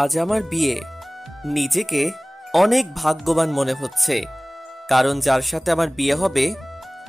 আজ আমার বিয়ে। নিজেকে অনেক ভাগ্যবান মনে হচ্ছে, কারণ যার সাথে আমার বিয়ে হবে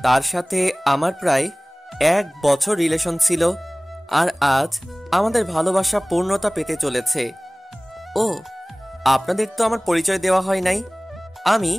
তার সাথে আমার প্রায় 1 বছর রিলেশন ছিল। আর আজ আমাদের ভালোবাসা পূর্ণতা পেতে চলেছে। ও, আপনাদের তো আমার পরিচয় দেওয়া হয় নাই। আমি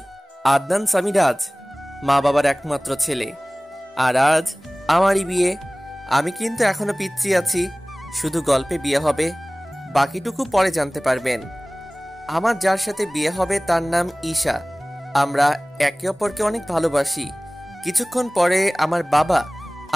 আদনান সামিরাজ, মা বাবার একমাত্র ছেলে। আর আজ আমারই বিয়ে। আমি কিন্তু এখনো পিচ্ছি আছি, শুধু গল্পে বিয়ে হবে, বাকিটুকু পরে জানতে পারবেন। আমার যার সাথে বিয়ে হবে তার নাম ঈশা। আমরা একে অপরকে অনেক ভালোবাসি। কিছুক্ষণ পরে আমার বাবা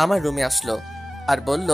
আমার রুমে আসলো আর বলল,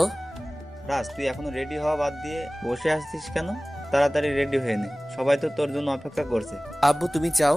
রাজ, তুই এখনো রেডি হওয়া বাদ দিয়ে বসে আসছিস কেন? তাড়াতাড়ি রেডি হয়ে নে, সবাই তো তোর জন্য অপেক্ষা করছে। আব্বু তুমি যাও,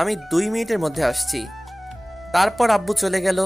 আমি 2 মিনিটের মধ্যে আসছি। তারপর আব্বু চলে গেল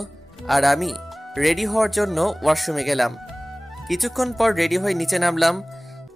আর আমি রেডি হওয়ার জন্য ওয়াশরুমে গেলাম। কিছুক্ষণ পর রেডি হয়ে নিচে নামলাম।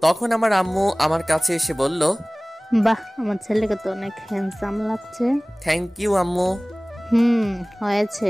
তখন আমার আম্মু আমার কাছে এসে বলল, বাহ, আমার ছেলেকে তো অনেক হ্যান্ডসাম লাগছে। থ্যাংক ইউ আম্মু। হয়েছে,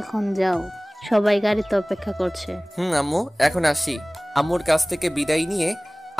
এখন যাও, সবাই গাড়িতে অপেক্ষা করছে। আম্মু এখন আসি। আম্মুর কাছ থেকে বিদায় নিয়ে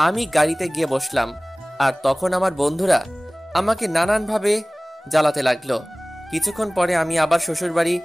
আমি গাড়িতে গিয়ে বসলাম। আর তখন আমার বন্ধুরা আমাকে নানানভাবে জ্বালাতে লাগলো। কিছুক্ষণ পরে আমি আবার শ্বশুরবাড়ি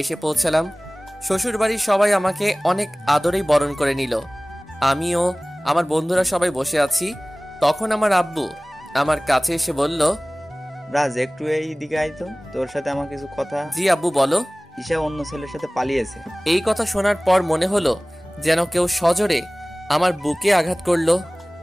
এসে পৌঁছালাম। শ্বশুরবাড়ির সবাই আমাকে অনেক আদরেই বরণ করে নিল। আমিও আমার বন্ধুরা সবাই বসে আছি। তখন আমার আব্বু আমার কাছে এসে বলল, রাজ, একটু এই দিকে আয় তো, তোর সাথে আমার কিছু কথা। জি আব্বু বলো। ঈশা অন্য ছেলের সাথে পালিয়েছে। এই কথা শোনার পর মনে হলো যেন কেউ সজোরে আমার বুকে আঘাত করলো।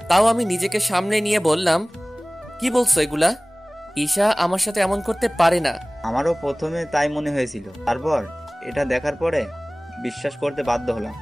তাও আমি নিজেকে সামনে নিয়ে বললাম, কি বলছো এগুলা? ঈশা আমার সাথে এমন করতে পারে না। আমারও প্রথমে তাই মনে হয়েছিল, তারপর এটা দেখার পরে বিশ্বাস করতে বাধ্য হলাম।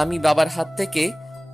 আমি বাবার হাত থেকে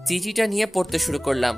চিঠিটা নিয়ে পড়তে শুরু করলাম।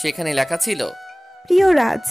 সেখানে লেখা ছিল, প্রিয় রাজ,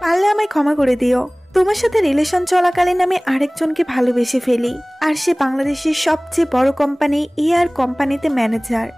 পারলে আমায় ক্ষমা করে দিও। তোমার সাথে রিলেশন চলাকালীন আমি আরেকজনকে ভালোবেসে ফেলি, আর সে বাংলাদেশের সবচেয়ে বড় কোম্পানি এয়ার কোম্পানিতে ম্যানেজার,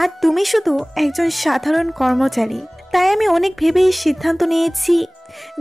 আর তুমি শুধু একজন সাধারণ কর্মচারী। তাই আমি অনেক ভেবেই সিদ্ধান্ত নিয়েছি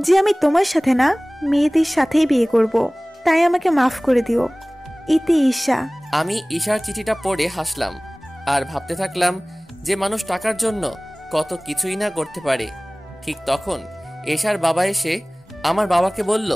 যে আমি তোমার সাথে না, মেয়েদের সাথেই বিয়ে করব। তাই আমাকে মাফ করে দিও। ইতি ঈশা। আমি ঈশার চিঠিটা পড়ে হাসলাম আর ভাবতে থাকলাম যে মানুষ টাকার জন্য কত কিছুই না করতে পারে। ঠিক তখন ঈশার বাবা এসে আমার বাবাকে বলল,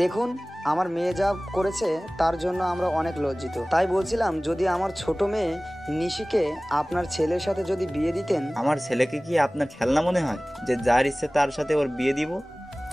দেখুন, আমার মেয়ে যা করেছে তার জন্য আমরা অনেক লজ্জিত। তাই বলছিলাম, যদি আমার ছোট মেয়ে নিশিকে আপনার ছেলের সাথে যদি বিয়ে দিতেন। আমার ছেলেকে কি আপনার খেলনা মনে হয় যে যার ইচ্ছে তার সাথে ওর বিয়ে দিব?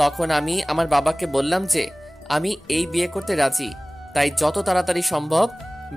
তখন আমি আমার বাবাকে বললাম যে আমি এই বিয়ে করতে রাজি, তাই যত তাড়াতাড়ি সম্ভব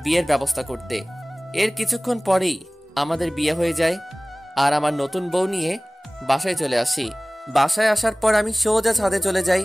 বিয়ের ব্যবস্থা করতে। এর কিছুক্ষণ পরেই আমাদের বিয়ে হয়ে যায় আর আমার নতুন বউ নিয়ে বাসায় চলে আসি। বাসায় আসার পর আমি সোজা ছাদে চলে যাই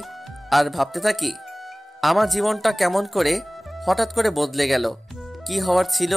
আর ভাবতে থাকি আমার জীবনটা কেমন করে হঠাৎ করে বদলে গেল। কি হওয়ার ছিল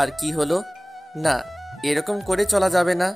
আর কি হলো না, এরকম করে চলা যাবে না।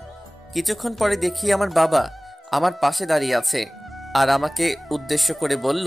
কিছুক্ষণ পরে দেখি আমার বাবা আমার পাশে দাঁড়িয়ে আছে আর আমাকে উদ্দেশ্য করে বলল,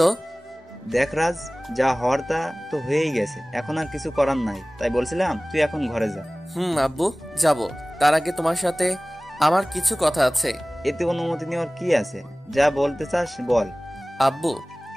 দেখ রাজ, যা হওয়ার তা তো হয়েই গেছে, এখন আর কিছু করার নাই। তাই বলছিলাম তুই এখন ঘরে যা। আব্বু যাব, তার আগে তোমার সাথে আমার কিছু কথা আছে। এতে অনুমতি নেওয়ার কি আছে? যা বলতে চাস বল। আব্বু,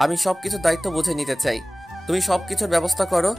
আমি সবকিছু দায়িত্ব বুঝে নিতে চাই। তুমি সবকিছুর ব্যবস্থা করো,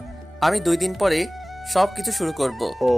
আমি 2 দিন পরে সবকিছু শুরু করব। ও,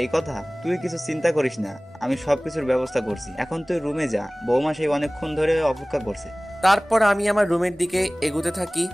এই কথা? তুই কিছু চিন্তা করিস না, আমি সবকিছুর ব্যবস্থা করছি। এখন তুই রুমে যা, বৌমা সেই অনেকক্ষণ ধরে অপেক্ষা করছে। তারপর আমি আমার রুমের দিকে এগুতে থাকি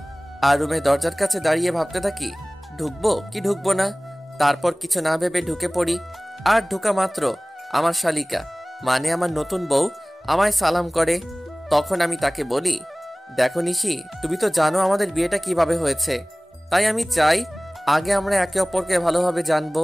আর রুমের দরজার কাছে দাঁড়িয়ে ভাবতে থাকি ঢুকবো কি ঢুকবো না। তারপর কিছু না ভেবে ঢুকে পড়ি। আর ঢুকা মাত্র আমার শালিকা, মানে আমার নতুন বউ, আমায় সালাম করে। তখন আমি তাকে বলি, দেখো নিশি, তুমি তো জানো আমাদের বিয়েটা কিভাবে হয়েছে। তাই আমি চাই আগে আমরা একে অপরকে ভালোভাবে জানবো,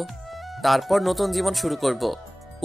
তারপর নতুন জীবন শুরু করব।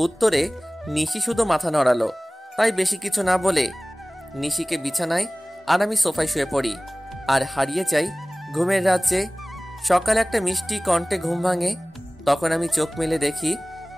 উত্তরে নিশি শুধু মাথা নড়ালো। তাই বেশি কিছু না বলে নিশিকে বিছানায় আর আমি সোফায় শুয়ে পড়ি আর হারিয়ে যাই ঘুমের রাজ্যে। সকালে একটা মিষ্টি কণ্ঠে ঘুম ভাঙে। তখন আমি চোখ মেলে দেখি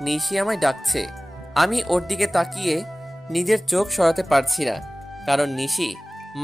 নিশি আমায় ডাকছে। আমি ওর দিকে তাকিয়ে নিজের চোখ সরাতে পারছি না, কারণ নিশি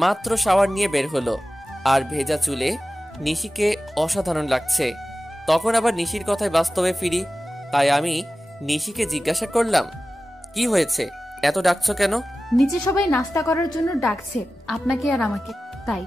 মাত্র শাওয়ার নিয়ে বের হলো আর ভেজা চুলে নিশিকে অসাধারণ লাগছে। তখন আবার নিশির কথায় বাস্তবে ফিরি। তাই আমি নিশিকে জিজ্ঞাসা করলাম, কি হয়েছে, এত ডাকছো কেন? নিচে সবাই নাস্তা করার জন্য ডাকছে, আপনাকে আর আমাকে, তাই।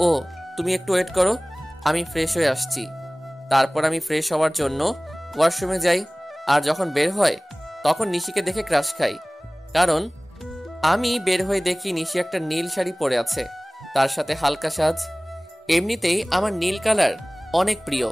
ও, তুমি একটু ওয়েট করো, আমি ফ্রেশ হয়ে আসছি। তারপর আমি ফ্রেশ হওয়ার জন্য ওয়াশরুমে যাই আর যখন বের হয় তখন নিশিকে দেখে ক্রাশ খাই, কারণ আমি বের হয়ে দেখি নিশি একটা নীল শাড়ি পরে আছে, তার সাথে হালকা সাজ। এমনিতেই আমার নীল কালার অনেক প্রিয়।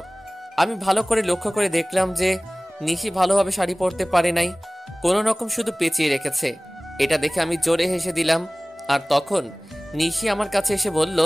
আমি ভালো করে লক্ষ্য করে দেখলাম যে নিশি ভালোভাবে শাড়ি পরতে পারে নাই, কোনো রকম শুধু পেঁচিয়ে রেখেছে। এটা দেখে আমি জোরে হেসে দিলাম। আর তখন নিশি আমার কাছে এসে বলল,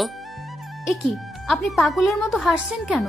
এ কি, আপনি পাগলের মতো হাসছেন কেন?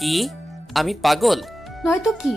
কি আমি পাগল? নয়তো কি,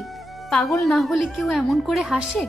পাগল না হলে কেউ এমন করে হাসে?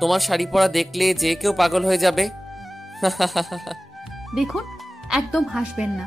তোমার শাড়ি পরা দেখলে যে কেউ পাগল হয়ে যাবে। দেখুন, একদম হাসবেন না।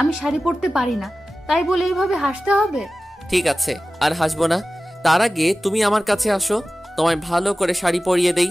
আমি শাড়ি পরতে পারি না, তাই বলে এইভাবে হাসতে হবে? ঠিক আছে, আর হাসবো না। তার আগে তুমি আমার কাছে আসো, তোমায় ভালো করে শাড়ি পরিয়ে দেই।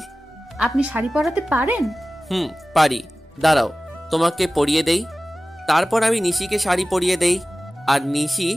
আপনি শাড়ি পরাতে পারেন? পারি। দাঁড়াও, তোমাকে পরিয়ে দেই। তারপর আমি নিশিকে শাড়ি পরিয়ে দেই, আর নিশি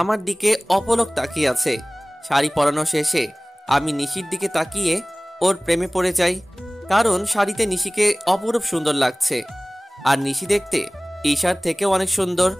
আমার দিকে অপলক তাকিয়ে আছে। শাড়ি পরানো শেষে আমি নিশির দিকে তাকিয়ে ওর প্রেমে পড়ে যাই, কারণ শাড়িতে নিশিকে অপরূপ সুন্দর লাগছে। আর নিশি দেখতে ঈশার থেকেও অনেক সুন্দর।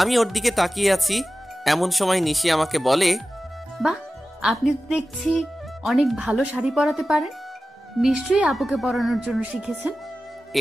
আমি ওর দিকে তাকিয়ে আছি, এমন সময় নিশি আমাকে বলে, বাহ, আপনি তো দেখছি অনেক ভালো শাড়ি পরাতে পারেন। নিশ্চয়ই আপুকে পরানোর জন্য শিখেছেন।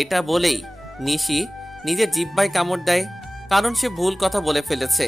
এটা বলেই নিশি নিজের জিহ্বায় কামড় দেয়, কারণ সে ভুল কথা বলে ফেলেছে।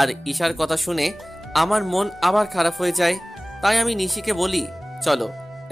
আর ঈশার কথা শুনে আমার মন আবার খারাপ হয়ে যায়। তাই আমি নিশিকে বলি, চলো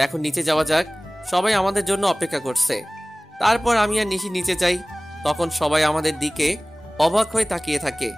এখন নিচে যাওয়া যাক, সবাই আমাদের জন্য অপেক্ষা করছে। তারপর আমি আর নিশি নিচে যাই। তখন সবাই আমাদের দিকে অবাক হয়ে তাকিয়ে থাকে,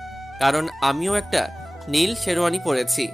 কারণ আমিও একটা নীল শেরওয়ানি পরেছি।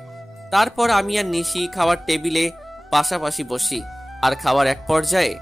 তারপর আমি আর নিশি খাওয়ার টেবিলে পাশাপাশি বসি। আর খাওয়ার এক পর্যায়ে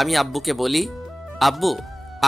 আমি আব্বুকে বলি, আব্বু,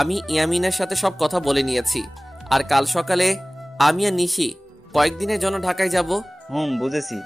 আমি ইয়ামিনের সাথে সব কথা বলে নিয়েছি, আর কাল সকালে আমি আর নিশি কয়েকদিনের জন্য ঢাকায় যাব। বুঝেছি।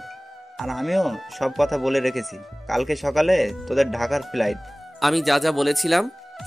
আর আমিও সব কথা বলে রেখেছি, কালকে সকালে তোদের ঢাকার ফ্লাইট। আমি যা যা বলেছিলাম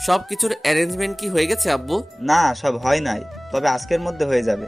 সব কিছুর অ্যারেঞ্জমেন্ট কি হয়ে গেছে আব্বু? না, সব হয় নাই, তবে আজকের মধ্যে হয়ে যাবে।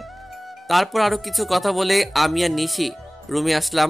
তারপর আরো কিছু কথা বলে আমি আর নিশি রুমে আসলাম।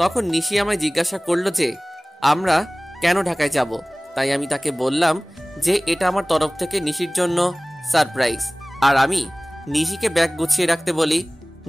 তখন নিশি আমায় জিজ্ঞাসা করলো যে আমরা কেন ঢাকায় যাব। তাই আমি তাকে বললাম যে এটা আমার তরফ থেকে নিশির জন্য সারপ্রাইজ। আর আমি নিশিকে ব্যাগ গুছিয়ে রাখতে বলি।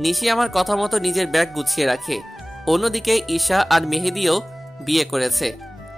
নিশি আমার কথা মতো নিজের ব্যাগ গুছিয়ে রাখে। অন্যদিকে ঈশা আর মেহেদিও বিয়ে করেছে,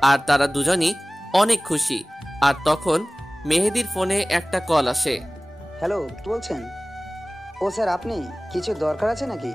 আর তারা দুজনই অনেক খুশি। আর তখন মেহেদির ফোনে একটা কল আসে। হ্যালো, কি বলছেন? ও স্যার, আপনি কিছু দরকার আছে নাকি?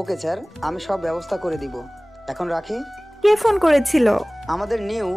ওকে স্যার, আমি সব ব্যবস্থা করে দিব। এখন রাখি। কে ফোন করেছিল? আমাদের নিউ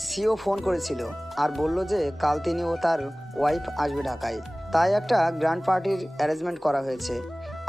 সিও ফোন করেছিল আর বলল যে কাল তিনি ও তার ওয়াইফ আসবে ঢাকায়, তাই একটা গ্র্যান্ড পার্টির অ্যারেঞ্জমেন্ট করা হয়েছে।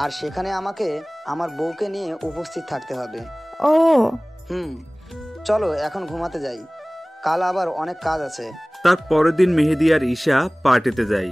আর সেখানে আমাকে আমার বউকে নিয়ে উপস্থিত থাকতে হবে। ও, চলো এখন ঘুমাতে যাই, কাল আবার অনেক কাজ আছে। তার পরের দিন মেহেদি আর ঈশা পার্টিতে যায়,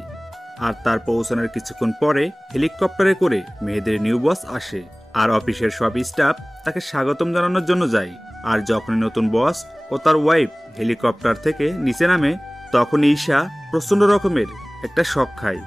আর তার পৌঁছানোর কিছুক্ষণ পরে হেলিকপ্টারে করে মেহেদির নিউ বস আসে, আর অফিসের সব স্টাফ তাকে স্বাগতম জানানোর জন্য যায়। আর যখনই নতুন বস ও তার ওয়াইফ হেলিকপ্টার থেকে নিচে নামে, তখন ঈশা প্রচন্ড রকমের একটা শক খায়,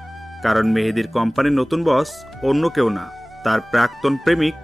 কারণ মেহেদির কোম্পানির নতুন বস অন্য কেউ না, তার প্রাক্তন প্রেমিক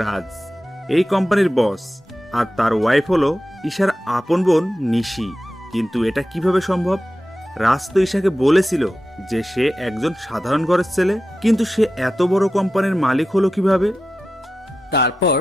রাজ এই কোম্পানির বস। আর তার ওয়াইফ হলো ঈশার আপন বোন নিশি। কিন্তু এটা কিভাবে সম্ভব? রাজ তো ঈশাকে বলেছিল যে সে একজন সাধারণ ঘরের ছেলে, কিন্তু সে এত বড় কোম্পানির মালিক হলো কিভাবে? তারপর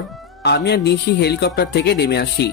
আমি আর নিশি হেলিকপ্টার থেকে নেমে আসি,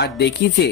আর দেখি যে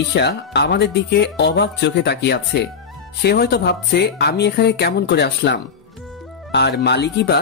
ঈশা আমাদের দিকে অবাক চোখে তাকিয়ে আছে। সে হয়তো ভাবছে আমি এখানে কেমন করে আসলাম, আর মালিকই বা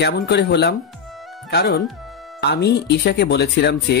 কেমন করে হলাম। কারণ আমি ঈশাকে বলেছিলাম যে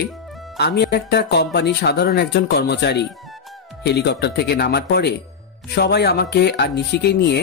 আমি একটা কোম্পানির সাধারণ একজন কর্মচারী। হেলিকপ্টার থেকে নামার পরে সবাই আমাকে আর নিশিকে নিয়ে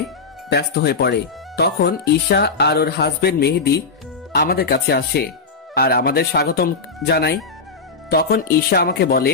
ব্যস্ত হয়ে পড়ে। তখন ঈশা আর ওর হাজবেন্ড মেহেদি আমাদের কাছে আসে আর আমাদের স্বাগতম জানায়। তখন ঈশা আমাকে বলে,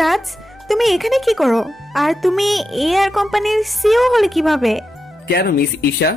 রাজ, তুমি এখানে কি করো? আর তুমি এয়ার কোম্পানির সিও হলে কিভাবে? কেন মিস ঈশা,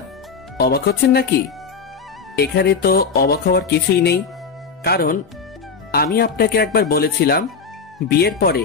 অবাক হচ্ছেন নাকি? এখানে তো অবাক হওয়ার কিছুই নেই, কারণ আমি আপনাকে একবার বলেছিলাম বিয়ের পরে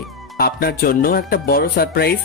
আপনার জন্য একটা বড় সারপ্রাইজ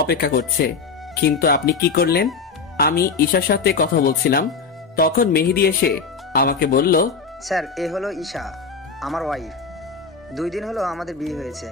অপেক্ষা করছে। কিন্তু আপনি কি করলেন? আমি ঈশার সাথে কথা বলছিলাম, তখন মেহেদি এসে আমাকে বলল, স্যার, এ হলো ঈশা, আমার ওয়াইফ। 2 দিন হলো আমাদের বিয়ে হয়েছে।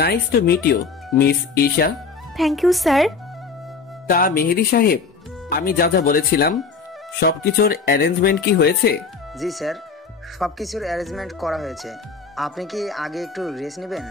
Nice to meet you miss Isha. Thank you sir. তা মেহেদি সাহেব, আমি যা যা বলেছিলাম সবকিছুর অ্যারেঞ্জমেন্ট কি হয়েছে? জি স্যার, সব কিছুর অ্যারেঞ্জমেন্ট করা হয়েছে। আপনি কি আগে একটু রেস্ট নেবেন?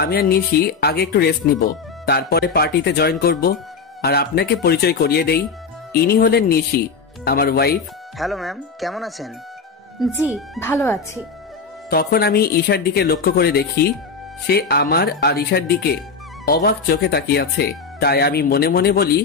আমি আর নিশি আগে একটু রেস্ট নিব, তারপরে পার্টিতে জয়েন করব। আর আপনাকে পরিচয় করিয়ে দেই, ইনি হলেন নিশি, আমার ওয়াইফ। হ্যালো ম্যাম, কেমন আছেন? জি ভালো আছি। তখন আমি ঈশার দিকে লক্ষ্য করে দেখি সে আমার আর ঈশার দিকে অবাক চোখে তাকিয়ে আছে। তাই আমি মনে মনে বলি,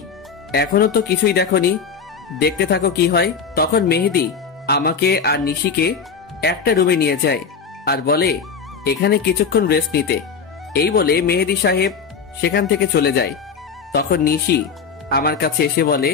এখনো তো কিছুই দেখোনি, দেখতে থাকো কি হয়। তখন মেহেদি আমাকে আর নিশিকে একটা রুমে নিয়ে যায় আর বলে এখানে কিছুক্ষণ রেস্ট নিতে। এই বলে মেহেদি সাহেব সেখান থেকে চলে যায়। তখন নিশি আমার কাছে এসে বলে,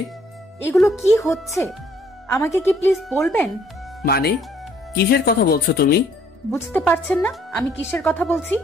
এগুলো কি হচ্ছে আমাকে কি প্লিজ বলবেন? মানে কিসের কথা বলছো তুমি? বুঝতে পারছেন না আমি কিসের কথা বলছি?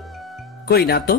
কই না তো।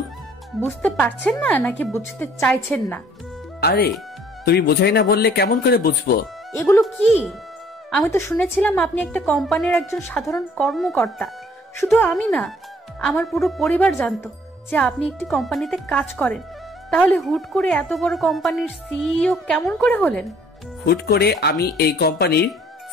বুঝতে পারছেন না নাকি বুঝতে চাইছেন না? আরে তুমি বোঝাই না বললে কেমন করে বুঝবো? এগুলো কি? আমি তো শুনেছিলাম আপনি একটা কোম্পানির একজন সাধারণ কর্মকর্তা। শুধু আমি না, আমার পুরো পরিবার জানতো যে আপনি একটি কোম্পানিতে কাজ করেন। তাহলে হুট করে এত বড় কোম্পানির সিইও কেমন করে হলেন? হুট করে আমি এই কোম্পানির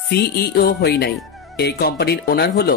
সিইও হই নাই। এই কোম্পানির ওনার হলো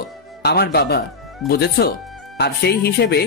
আমার বাবা, বুঝেছো? আর সেই হিসেবে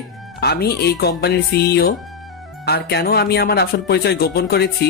আমি এই কোম্পানির সিইও। আর কেন আমি আমার আসল পরিচয় গোপন করেছি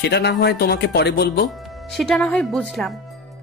সেটা না হয় তোমাকে পরে বলবো। সেটা না হয় বুঝলাম,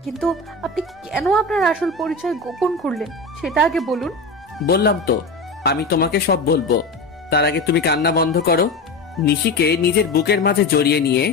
কিন্তু আপনি কেন আপনার আসল পরিচয় গোপন করলেন সেটা আগে বলুন। বললাম তো আমি তোমাকে সব বলবো, তার আগে তুমি কান্না বন্ধ করো। নিশিকে নিজের বুকের মাঝে জড়িয়ে নিয়ে,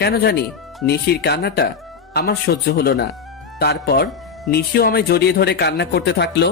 কেন জানি নিশির কান্নাটা আমার সহ্য হলো না। তারপর নিশিও আমায় জড়িয়ে ধরে কান্না করতে থাকলো।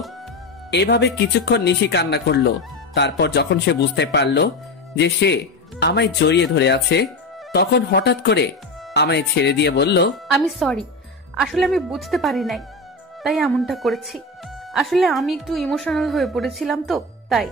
এভাবে কিছুক্ষণ নিশি কান্না করলো। তারপর যখন সে বুঝতে পারলো যে সে আমায় জড়িয়ে ধরে আছে, তখন হঠাৎ করে আমায় ছেড়ে দিয়ে বলল, আমি সরি, আসলে আমি বুঝতে পারি নাই, তাই এমনটা করেছি। আসলে আমি একটু ইমোশনাল হয়ে পড়েছিলাম তো তাই।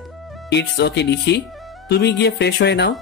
ইটস ওকে নিশি, তুমি গিয়ে ফ্রেশ হয়ে নাও,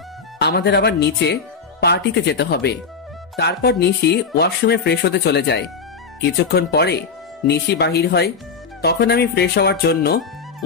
আমাদের আবার নিচে পার্টিতে যেতে হবে। তারপর নিশি ওয়াশরুমে ফ্রেশ হতে চলে যায়। কিছুক্ষণ পরে নিশি বাহির হয়। তখন আমি ফ্রেশ হওয়ার জন্য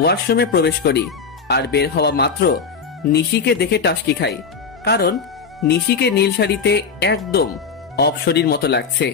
ওয়াশরুমে প্রবেশ করি। আর বের হওয়া মাত্র নিশিকে দেখে টাসকি খাই, কারণ নিশিকে নীল শাড়িতে একদম অপসরীর মতো লাগছে,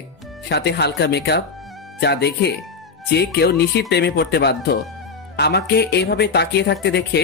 সাথে হালকা মেকআপ, যা দেখে যে কেউ নিশির প্রেমে পড়তে বাধ্য। আমাকে এইভাবে তাকিয়ে থাকতে দেখে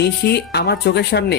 নিশি আমার চোখের সামনে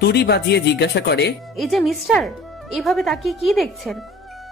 তুড়ি বাজিয়ে জিজ্ঞাসা করে, এই যে মিস্টার, এভাবে তাকিয়ে কি দেখছেন?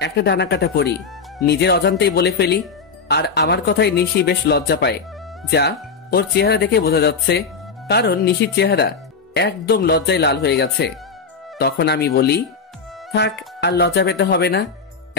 একটা ডানা কাটা পড়ি, নিজের অজান্তেই বলে ফেলি। আর আমার কথায় নিশি বেশ লজ্জা পায়, যা ওর চেহারা দেখে বোঝা যাচ্ছে, কারণ নিশির চেহারা একদম লজ্জায় লাল হয়ে গেছে। তখন আমি বলি, থাক আর লজ্জা পেতে হবে না,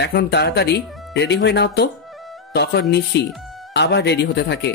এখন তাড়াতাড়ি রেডি হয়ে নাও তো। তখন নিশি আবার রেডি হতে থাকে।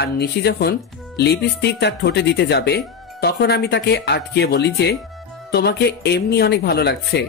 আর নিশি যখন লিপস্টিক তার ঠোঁটে দিতে যাবে, তখন আমি তাকে আটকিয়ে বলি যে, তোমাকে এমনি অনেক ভালো লাগছে,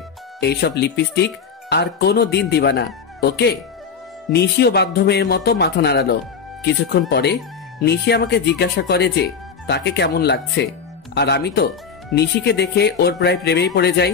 এইসব লিপস্টিক আর কোনো দিন দিবা না, ওকে? নিশিও বাধ্য মেয়ের মতো মাথা নাড়ালো। কিছুক্ষণ পরে নিশি আমাকে জিজ্ঞাসা করে যে তাকে কেমন লাগছে। আর আমি তো নিশিকে দেখে ওর প্রায় প্রেমেই পড়ে যাই,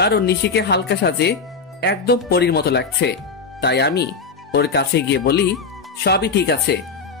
কারণ নিশিকে হালকা সাজে একদম পরীর মতো লাগছে। তাই আমি ওর কাছে গিয়ে বলি, সবই ঠিক আছে,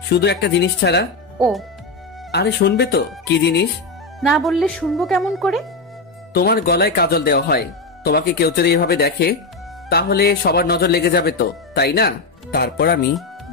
শুধু একটা জিনিস ছাড়া। ও, আরে শুনবে তো কি জিনিস? না বললে শুনবো কেমন করে? তোমার গলায় কাজল দেওয়া হয়, তোমাকে কেউ যদি এভাবে দেখে তাহলে সবার নজর লেগে যাবে তো, তাই না? তারপর আমি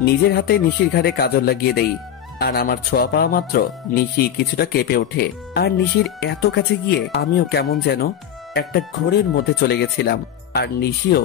নিজের হাতে নিশির ঘাড়ে কাজল লাগিয়ে দেই। আর আমার ছোঁয়া পাওয়া মাত্র নিশি কিছুটা কেঁপে ওঠে। আর নিশির এত কাছে গিয়ে আমিও কেমন যেন একটা ঘোরের মধ্যে চলে গেছিলাম। আর নিশিও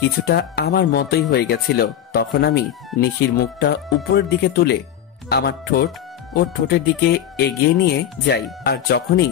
কিছুটা আমার মতোই হয়ে গেছিল। তখন আমি নিশির মুখটা উপরের দিকে তুলে আমার ঠোঁট ওর ঠোঁটের দিকে এগিয়ে নিয়ে যাই। আর যখনই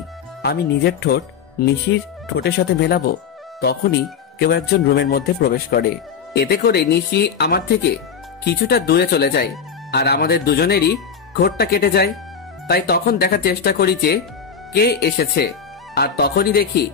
আমি নিজের ঠোঁট নিশির ঠোঁটের সাথে মেলাবো, তখনই কেউ একজন রুমের মধ্যে প্রবেশ করে। এতে করে নিশি আমার থেকে কিছুটা দূরে চলে যায় আর আমাদের দুজনেরই ঘোরটা কেটে যায়। তাই তখন দেখার চেষ্টা করি যে কে এসেছে, আর তখনই দেখি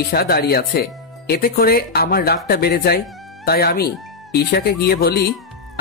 ঈশা দাঁড়িয়ে আছে। এতে করে আমার রাগটা বেড়ে যায়। তাই আমি ঈশাকে গিয়ে বলি,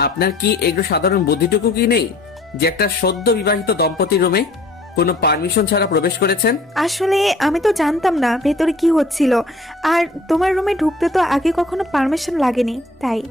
আপনার কি একটু সাধারণ বুদ্ধিটুকু কি নেই যে একটা সদ্য বিবাহিত দম্পতির রুমে কোনো পারমিশন ছাড়া প্রবেশ করেছেন? আসলে আমি তো জানতাম না ভেতরে কি হচ্ছিল, আর তোমার রুমে ঢুকতে তো আগে কখনো পারমিশন লাগেনি, তাই।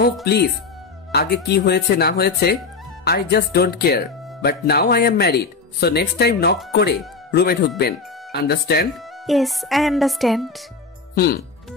ও প্লিজ, আগে কি হয়েছে না হয়েছে I just don't care, but now I am married, so next time knock করে রুমে ঢুকবেন, আন্ডারস্ট্যান্ড? Yes, I understand.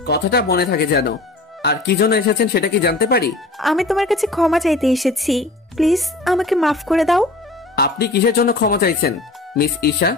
কথাটা মনে থাকে যেন। আর কি জন্য এসেছেন সেটা কি জানতে পারি? আমি তোমার কাছে ক্ষমা চাইতে এসেছি, প্লিজ আমাকে মাফ করে দাও। আপনি কিসের জন্য ক্ষমা চাইছেন মিস ঈশা?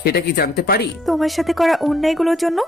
সেটা কি জানতে পারি? তোমার সাথে করা অন্যায়গুলোর জন্য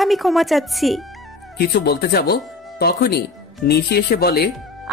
আমি ক্ষমা চাচ্ছি। কিছু বলতে যাব তখনই নিশি এসে বলে,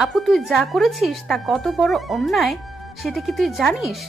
আপু তুই যা করেছিস তা কত বড় অন্যায় সেটা কি তুই জানিস?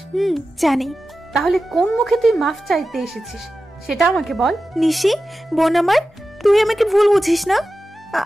জানি। তাহলে কোন মুখে তুই মাফ চাইতে এসেছিস সেটা আমাকে বল। নিশি, বোন আমার, তুই আমাকে ভুল বুঝিস না।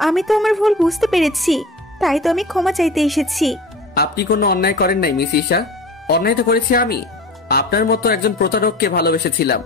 আমি তো আমার ভুল বুঝতে পেরেছি, তাই তো আমি ক্ষমা চাইতে এসেছি। আপনি কোনো অন্যায় করেন নাই মিস ঈশা। অন্যায় তো করেছি আমি। আপনার মতো একজন প্রতারককে ভালোবেসেছিলাম।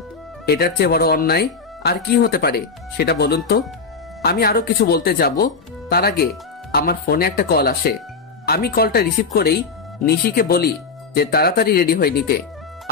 এটার চেয়ে বড় অন্যায় আর কি হতে পারে সেটা বলুন তো। আমি আরো কিছু বলতে যাব তার আগে আমার ফোনে একটা কল আসে। আমি কলটা রিসিভ করেই নিশিকে বলি যে তাড়াতাড়ি রেডি হয়ে নিতে।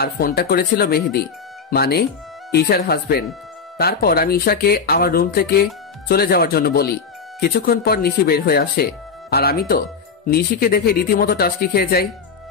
আর ফোনটা করেছিল মেহেদি, মানে ঈশার হাজবেন্ড। তারপর আমি ঈশাকে আমার রুম থেকে চলে যাওয়ার জন্য বলি। কিছুক্ষণ পর নিশি বের হয়ে আসে, আর আমি তো নিশিকে দেখে রীতিমতো টাস্কি খেয়ে যাই।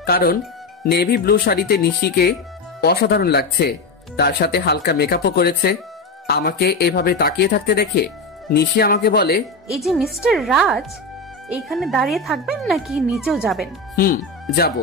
কারণ নেভি ব্লু শাড়িতে নিশিকে অসাধারণ লাগছে, তার সাথে হালকা মেকআপও করেছে। আমাকে এভাবে তাকিয়ে থাকতে দেখে নিশি আমাকে বলে, এই যে মিস্টার রাজ, এইখানে দাঁড়িয়ে থাকবেন নাকি নিচেও যাবেন? যাব।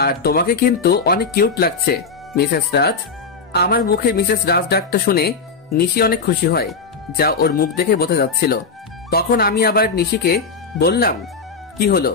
আর তোমাকে কিন্তু অনেক কিউট লাগছে মিসেস রাজ। আমার মুখে মিসেস রাজ ডাকটা শুনে নিশি অনেক খুশি হয়, যা ওর মুখ দেখে বোঝা যাচ্ছিল। তখন আমি আবার নিশিকে বললাম, কি হলো,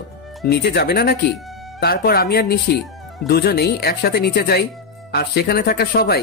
নিচে যাবে না নাকি? তারপর আমি আর নিশি দুজনেই একসাথে নিচে যাই, আর সেখানে থাকা সবাই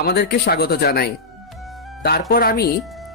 আমাদেরকে স্বাগত জানায়। তারপর আমি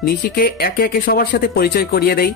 নিশিকে একে একে সবার সাথে পরিচয় করিয়ে দেই,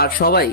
আর সবাই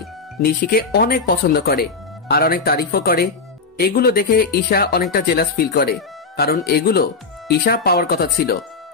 নিশিকে অনেক পছন্দ করে আর অনেক তারিফও করে। এগুলো দেখে ঈশা অনেকটা জেলাস ফিল করে, কারণ এগুলো ঈশা পাওয়ার কথা ছিল,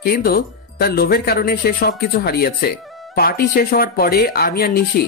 কিন্তু তার লোভের কারণে সে সবকিছু হারিয়েছে। পার্টি শেষ হওয়ার পরে আমি আর নিশি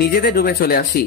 নিজেদের রুমে চলে আসি।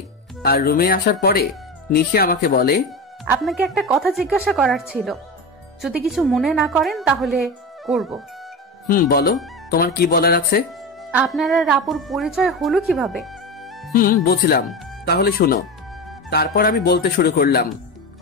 আর রুমে আসার পরে নিশি আমাকে বলে, আপনাকে একটা কথা জিজ্ঞাসা করার ছিল, যদি কিছু মনে না করেন তাহলে করব। বলো, তোমার কি বলার আছে? আপনার আর আপুর পরিচয় হলো কিভাবে? বুঝলাম, তাহলে শুনো। তারপর আমি বলতে শুরু করলাম।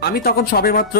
আমি তখন সবেমাত্র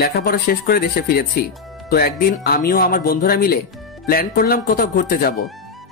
লেখাপড়া শেষ করে দেশে ফিরেছি। তো একদিন আমিও আমার বন্ধুরা মিলে প্ল্যান করলাম কোথাও ঘুরতে যাব,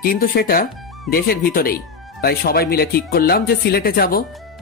কিন্তু সেটা দেশের ভিতরেই। তাই সবাই মিলে ঠিক করলাম যে সিলেটে যাব।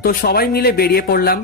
তো সবাই মিলে বেরিয়ে পড়লাম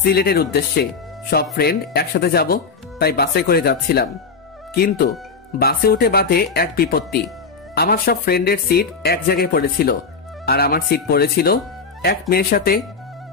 সিলেটের উদ্দেশ্যে। সব ফ্রেন্ড একসাথে যাব, তাই বাসে করে যাচ্ছিলাম। কিন্তু বাসে উঠে বাদে এক বিপত্তি। আমার সব ফ্রেন্ডের সিট এক জায়গায় পড়েছিল, আর আমার সিট পড়েছিল এক মেয়ের সাথে।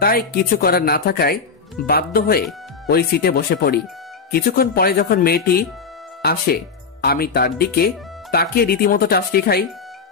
তাই কিছু করার না থাকায় বাধ্য হয়ে ওই সিটে বসে পড়ি। কিছুক্ষণ পরে যখন মেয়েটি আসে, আমি তার দিকে তাকিয়ে রীতিমতো টাস্কি খাই,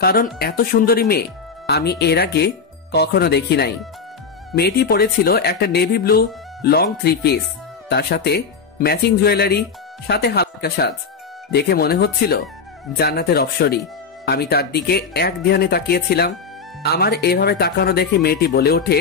কারণ এত সুন্দরী মেয়ে আমি এর আগে কখনো দেখি নাই। মেয়েটি পরেছিল একটা নেভি ব্লু লং 3 পিস, তার সাথে ম্যাচিং জুয়েলারি, সাথে হালকা সাজ। দেখে মনে হচ্ছিল জান্নাতের অপসরী। আমি তার দিকে এক ধ্যানে তাকিয়েছিলাম। আমার এভাবে তাকানো দেখে মেয়েটি বলে ওঠে,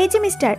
এই যে মিস্টার,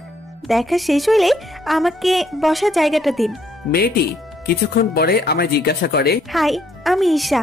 দেখা শেষ হইলে আমাকে বসার জায়গাটা দিন। মেয়েটি কিছুক্ষণ পরে আমায় জিজ্ঞাসা করে, হাই, আমি ঈশা।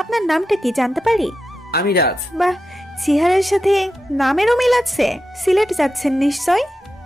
আপনার নামটা কি জানতে পারি? আমি রাজ। বাহ, চেহারার সাথে নামেরও মিল আছে। সিলেট যাচ্ছেন নিশ্চয়?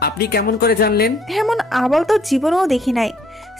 আপনি কেমন করে জানলেন? এমন আবাল তো জীবনেও দেখি নাই।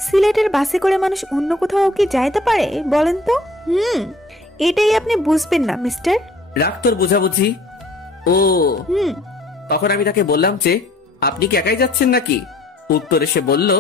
সিলেটের বাসে করে মানুষ অন্য কোথাও কি যাইতে পারে বলেন তো? এটাই আপনি বুঝবেন না মিস্টার। রাগ তোর বুঝাবুঝি। ও তখন আমি তাকে বললাম যে, আপনি কি একাই যাচ্ছেন নাকি? উত্তরে সে বলল,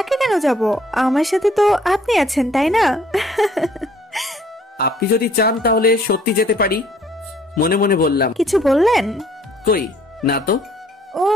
একা কেন যাব, আমার সাথে তো আপনি আছেন, তাই না? আপনি যদি চান তাহলে সত্যি যেতে পারি। মনে মনে বললাম। কিছু বললেন? কই না তো। ও,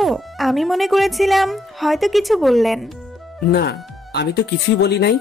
আমি মনে করেছিলাম হয়তো কিছু বললেন। না, আমি তো কিছুই বলি নাই।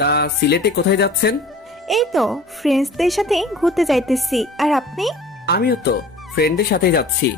তা সিলেটে কোথায় যাচ্ছেন? এই তো ফ্রেন্ডসদের সাথে ঘুরতে যাইতেছি। আর আপনি? আমিও তো ফ্রেন্ডের সাথে যাচ্ছি।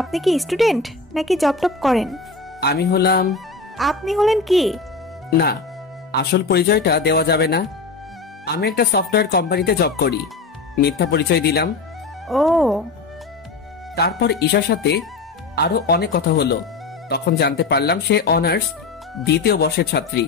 আপনি কি স্টুডেন্ট নাকি জব টপ করেন? আমি হলাম। আপনি হলেন কি? না, আসল পরিচয়টা দেওয়া যাবে না। আমি একটা সফটওয়্যার কোম্পানিতে জব করি। মিথ্যা পরিচয় দিলাম। ও। তারপর ঈশার সাথে আরো অনেক কথা হলো। তখন জানতে পারলাম সে অনার্স 2য় বর্ষের ছাত্রী।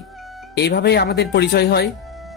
এইভাবেই আমাদের পরিচয় হয়।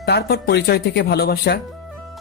তারপর পরিচয় থেকে ভালোবাসা।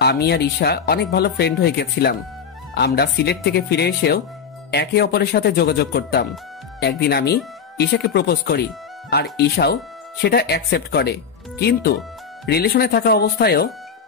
আমি আর ঈশা অনেক ভালো ফ্রেন্ড হয়ে গেছিলাম। আমরা সিলেট থেকে ফিরে এসেও একে অপরের সাথে যোগাযোগ করতাম। একদিন আমি ঈশাকে প্রপোজ করি, আর ঈশাও সেটা অ্যাকসেপ্ট করে। কিন্তু রিলেশনে থাকা অবস্থায়ও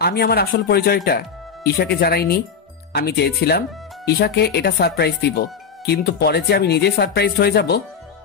আমি আমার আসল পরিচয়টা ঈশাকে জানাইনি। আমি চেয়েছিলাম ঈশাকে এটা সারপ্রাইজ দিব, কিন্তু পরে যে আমি নিজে সারপ্রাইজড হয়ে যাব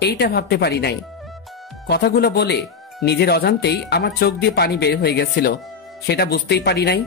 এইটা ভাবতে পারি নাই। কথাগুলো বলে নিজের অজান্তেই আমার চোখ দিয়ে পানি বের হয়ে গেছিল। সেটা বুঝতেই পারি নাই।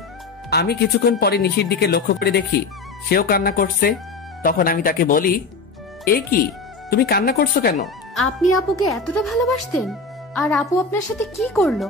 আমি কিছুক্ষণ পরে নিশির দিকে লক্ষ্য করে দেখি সেও কান্না করছে। তখন আমি তাকে বলি, এ কি, তুমি কান্না করছো কেন? আপনি আপুকে এতটা ভালোবাসতেন, আর আপু আপনার সাথে কি করলো?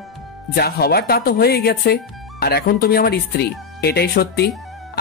যা হওয়ার তা তো হয়ে গেছে, আর এখন তুমি আমার স্ত্রী, এটাই সত্যি।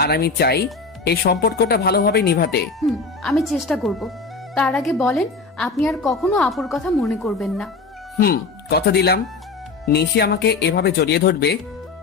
আর আমি চাই এই সম্পর্কটা ভালোভাবে নিভাতে। আমি চেষ্টা করব। তার আগে বলেন, আপনি আর কখনো আপুর কথা মনে করবেন না। কথা দিলাম। নিশি আমাকে এভাবে জড়িয়ে ধরবে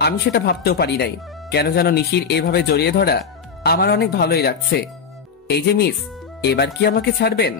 আমি সেটা ভাবতেও পারি নাই। কেন যেন নিশির এভাবে জড়িয়ে ধরা আমার অনেক ভালোই লাগছে। এই যে মিস, এবার কি আমাকে ছাড়বেন?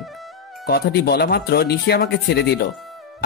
কথাটি বলা মাত্র নিশি আমাকে ছেড়ে দিল,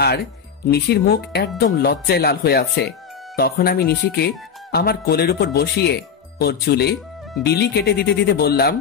আর নিশির মুখ একদম লজ্জায় লাল হয়ে আছে। তখন আমি নিশিকে আমার কোলের উপর বসিয়ে ওর চুলে বিলি কেটে দিতে দিতে বললাম,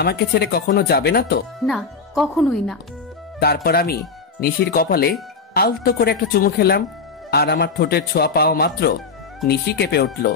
আমাকে ছেড়ে কখনো যাবে না তো? না, কখনোই না। তারপর আমি নিশির কপালে আলতো করে একটা চুমু খেলাম, আর আমার ঠোঁটের ছোঁয়া পাওয়া মাত্র নিশি কেঁপে উঠল।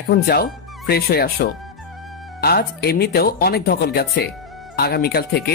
এখন যাও, ফ্রেশ হয়ে আসো। আজ এমনিতেও অনেক ধকল গেছে, আগামীকাল থেকে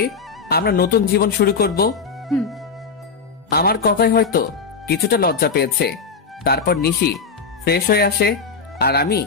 আমরা নতুন জীবন শুরু করব। আমার কথাই হয়তো কিছুটা লজ্জা পেয়েছে। তারপর নিশি ফ্রেশ হয়ে আসে, আর আমি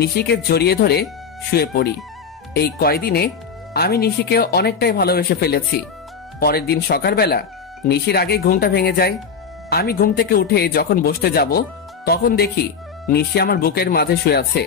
নিশিকে জড়িয়ে ধরে শুয়ে পড়ি। এই কয়দিনে আমি নিশিকে অনেকটাই ভালোবেসে ফেলেছি। পরের দিন সকালবেলা নিশির আগে ঘুমটা ভেঙে যায়। আমি ঘুম থেকে উঠে যখন বসতে যাব, তখন দেখি নিশি আমার বুকের মাঝে শুয়ে আছে,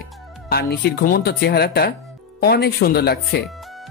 আর নিশির ঘুমন্ত চেহারাটা অনেক সুন্দর লাগছে।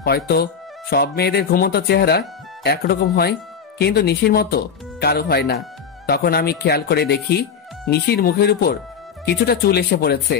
হয়তো সব মেয়েদের ঘুমন্ত চেহারা একরকম হয়, কিন্তু নিশির মতো কারো হয় না। তখন আমি খেয়াল করে দেখি নিশির মুখের উপর কিছুটা চুল এসে পড়েছে,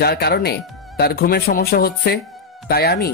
যার কারণে তার ঘুমের সমস্যা হচ্ছে। তাই আমি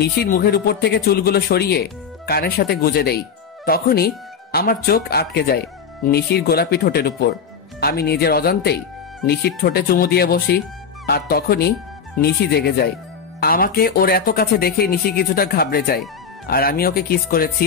নিশির মুখের উপর থেকে চুলগুলো সরিয়ে কানের সাথে গুজে দেই। তখনই আমার চোখ আটকে যায় নিশির গোলাপি ঠোঁটের উপর। আমি নিজের অজান্তেই নিশির ঠোঁটে চুমু দিয়ে বসি, আর তখনই নিশি জেগে যায়। আমাকে ওর এত কাছে দেখে নিশি কিছুটা ঘাবড়ে যায়, আর আমি ওকে কিস করেছি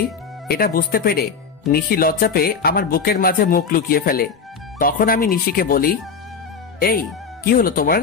এটা বুঝতে পেরে নিশি লজ্জা পেয়ে আমার বুকের মাঝে মুখ লুকিয়ে ফেলে। তখন আমি নিশিকে বলি, এই কি হলো তোমার,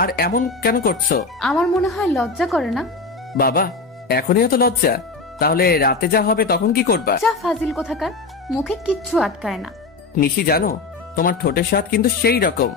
আর এমন কেন করছো? আমার মনে হয় লজ্জা করে না। বাবা, এখনই এত লজ্জা? তাহলে রাতে যা হবে তখন কি করবা? যা ফাজিল কোথাকার, মুখে কিচ্ছু আটকায় না। নিশি জানো, তোমার ঠোঁটের স্বাদ কিন্তু সেই রকম।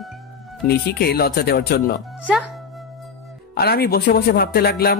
নিশিকে লজ্জা দেওয়ার জন্য। যা। আর আমি বসে বসে ভাবতে লাগলাম,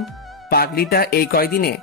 পাগলিটা এই কয়দিনে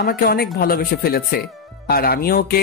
আমাকে অনেক ভালোবেসে ফেলেছে, আর আমিও ওকে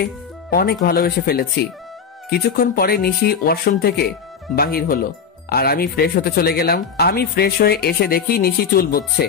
অনেক ভালোবেসে ফেলেছি। কিছুক্ষণ পরে নিশি ওয়াশরুম থেকে বাহির হলো, আর আমি ফ্রেশ হতে চলে গেলাম। আমি ফ্রেশ হয়ে এসে দেখি নিশি চুল বুঝছে।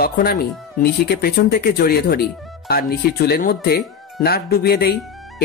তখন আমি নিশিকে পেছন থেকে জড়িয়ে ধরি, আর নিশির চুলের মধ্যে নাক ডুবিয়ে দেই।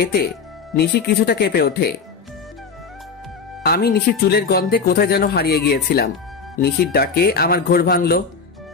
এতে নিশি কিছুটা কেঁপে ওঠে। আমি নিশির চুলের গন্ধে কোথায় যেন হারিয়ে গিয়েছিলাম। নিশির ডাকে আমার ঘোর ভাঙলো।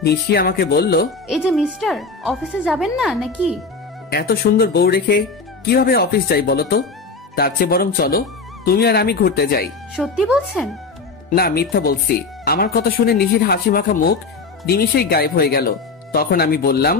নিশি আমাকে বলল, এই যে মিস্টার, অফিসে যাবেন না নাকি? এত সুন্দর বউ রেখে কিভাবে অফিস যাই বলো তো? তার চেয়ে বরং চলো তুমি আর আমি ঘুরতে যাই। সত্যি বলছেন? না, মিথ্যা বলছি। আমার কথা শুনে নিশির হাসি মাখা মুখ নিমিষেই গায়েব হয়ে গেল। তখন আমি বললাম,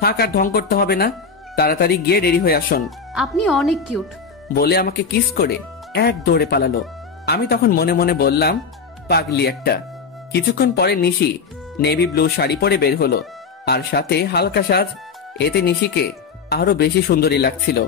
থাক, আর ঢং করতে হবে না, তাড়াতাড়ি গিয়ে রেডি হয়ে আসুন। আপনি অনেক কিউট বলে আমাকে কিস করে এক দৌড়ে পালালো। আমি তখন মনে মনে বললাম, পাগলি একটা। কিছুক্ষণ পরে নিশি নেভি ব্লু শাড়ি পরে বের হলো, আর সাথে হালকা সাজ। এতে নিশিকে আরো বেশি সুন্দরী লাগছিল।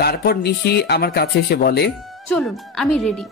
তারপর নিশি আমার কাছে এসে বলে, চলুন, আমি রেডি।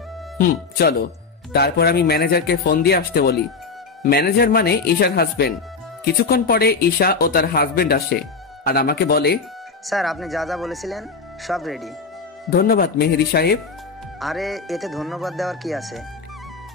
চলো। তারপর আমি ম্যানেজারকে ফোন দিয়ে আসতে বলি। ম্যানেজার মানে ঈশার হাজবেন্ড। কিছুক্ষণ পরে ঈশা ও তার হাজবেন্ড আসে, আর আমাকে বলে, স্যার, আপনি যা যা বলেছিলেন সব রেডি। ধন্যবাদ মেহেদি সাহেব। আরে, এতে ধন্যবাদ দেওয়ার কি আছে?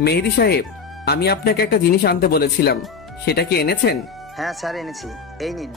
মেহেদি সাহেব, আমি আপনাকে একটা জিনিস আনতে বলেছিলাম, সেটা কি এনেছেন? হ্যাঁ স্যার, এনেছি, এই নিন।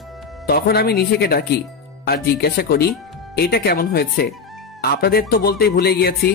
তখন আমি নিশিকে ডাকি আর জিজ্ঞাসা করি, এটা কেমন হয়েছে? আপনাদের তো বলতেই ভুলে গিয়েছি,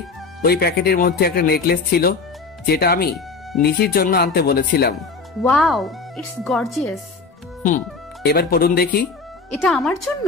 ওই প্যাকেটের মধ্যে একটা নেকলেস ছিল, যেটা আমি নিশির জন্য আনতে বলেছিলাম। Wow, it's gorgeous. এবার পড়ুন দেখি। এটা আমার জন্য?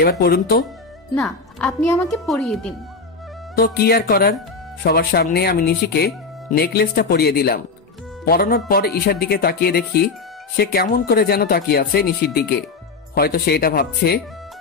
এবার পড়ুন তো। না, আপনি আমাকে পরিয়ে দিন। তো কি আর করার, সবার সামনে আমি নিশিকে নেকলেসটা পরিয়ে দিলাম। পরানোর পর ঈশার দিকে তাকিয়ে দেখি সে কেমন করে যেন তাকিয়ে আছে নিশির দিকে। হয়তো সে এটা ভাবছে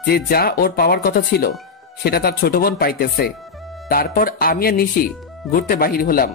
যে যা ওর পাওয়ার কথা ছিল সেটা তার ছোট বোন পাইতেছে। তারপর আমি আর নিশি ঘুরতে বাহির হলাম।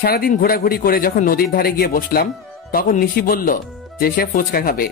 সারাদিন ঘোরাঘুরি করে যখন নদীর ধারে গিয়ে বসলাম, তখন নিশি বলল যে সে ফুচকা খাবে।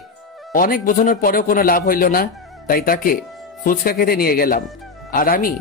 অনেক বোঝানোর পরেও কোনো লাভ হইল না, তাই তাকে ফুচকা খেতে নিয়ে গেলাম। আর আমি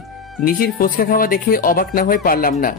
নিশির ফুচকা খাওয়া দেখে অবাক না হয়ে পারলাম না।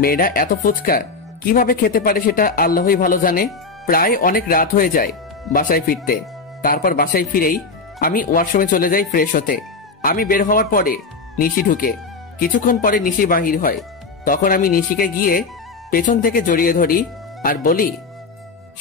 মেয়েরা এত ফুচকা কিভাবে খেতে পারে সেটা আল্লাহই ভালো জানে। প্রায় অনেক রাত হয়ে যায় বাসায় ফিরতে। তারপর বাসায় ফিরেই আমি ওয়াশরুমে চলে যাই ফ্রেশ হতে। আমি বের হওয়ার পরে নিশি ঢুকে। কিছুক্ষণ পরে নিশি বাহির হয়। তখন আমি নিশিকে গিয়ে পেছন থেকে জড়িয়ে ধরি আর বলি,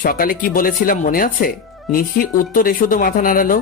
সকালে কি বলেছিলাম মনে আছে? নিশি উত্তরে শুধু মাথা নাড়ালো।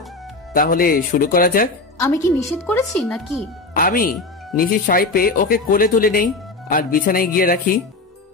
তাহলে শুরু করা যাক। আমি কি নিষেধ করেছি নাকি? আমি নিশির শাড়ি পেয়ে ওকে কোলে তুলে নেই আর বিছানায় গিয়ে রাখি।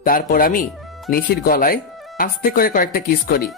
তারপর আমি নিশির গলায় আস্তে করে কয়েকটা কিস করি।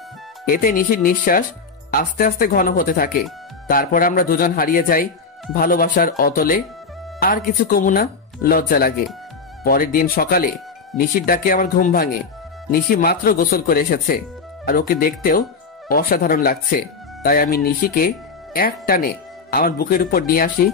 এতে নিশির নিঃশ্বাস আস্তে আস্তে ঘন হতে থাকে। তারপর আমরা দুজন হারিয়ে যাই ভালোবাসার অতলে। আর কিছু কমু না, লজ্জা লাগে। পরের দিন সকালে নিশির ডাকে আমার ঘুম ভাঙে। নিশি মাত্র গোসল করে এসেছে আর ওকে দেখতেও অসাধারণ লাগছে। তাই আমি নিশিকে এক টানে আমার বুকের উপর নিয়ে আসি।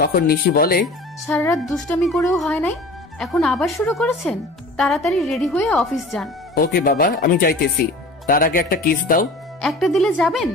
তখন নিশি বলে, সারা রাত দুষ্টামি করেও হয় নাই, এখন আবার শুরু করেছেন? তাড়াতাড়ি রেডি হয়ে অফিস যান। ওকে বাবা, আমি যাইতেছি। তার আগে একটা কিস দাও। একটা দিলে যাবেন?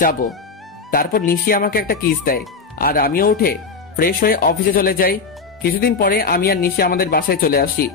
যাবো। তারপর নিশি আমাকে একটা কিস দেয় আর আমিও উঠে ফ্রেশ হয়ে অফিসে চলে যাই। কিছুদিন পরে আমি আর নিশি আমাদের বাসায় চলে আসি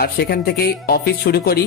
আর সেখান থেকেই অফিস শুরু করি।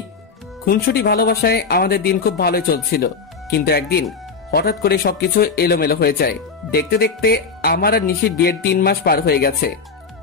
খুনসুটি ভালোবাসায় আমাদের দিন খুব ভালোই চলছিল। কিন্তু একদিন হঠাৎ করে সবকিছু এলোমেলো হয়ে যায়। দেখতে দেখতে আমার আর নিশির বিয়ের 3 মাস পার হয়ে গেছে।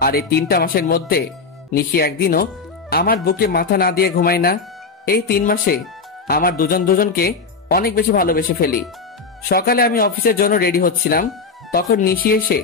আর এই 3টা মাসের মধ্যে নিশি একদিনও আমার বুকে মাথা না দিয়ে ঘুমায় না। এই 3 মাসে আমার দুজনকে অনেক বেশি ভালোবেসে ফেলি। সকালে আমি অফিসের জন্য রেডি হচ্ছিলাম, তখন নিশি এসে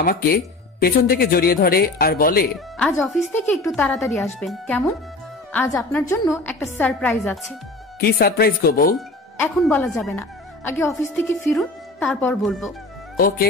আমাকে পেছন থেকে জড়িয়ে ধরে আর বলে, আজ অফিস থেকে একটু তাড়াতাড়ি আসবেন কেমন? আজ আপনার জন্য একটা সারপ্রাইজ আছে। কি সারপ্রাইজ গো বউ? এখন বলা যাবে না, আগে অফিস থেকে ফিরুন, তারপর বলবো। ওকে,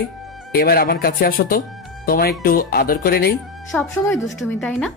এবার আমার কাছে আসো তো, তোমায় একটু আদর করে নেই। সবসময় দুষ্টুমি তাই না?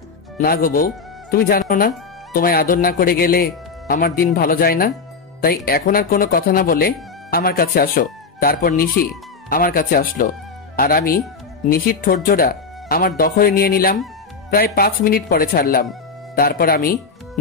না গো বউ, তুমি জানো না তোমায় আদর না করে গেলে আমার দিন ভালো যায় না। তাই এখন আর কোনো কথা না বলে আমার কাছে আসো। তারপর নিশি আমার কাছে আসলো আর আমি নিশির ঠোঁট জোড়া আমার দখলে নিয়ে নিলাম। প্রায় 5 মিনিট পরে ছাড়লাম। তারপর আমি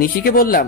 নিশিকে বললাম,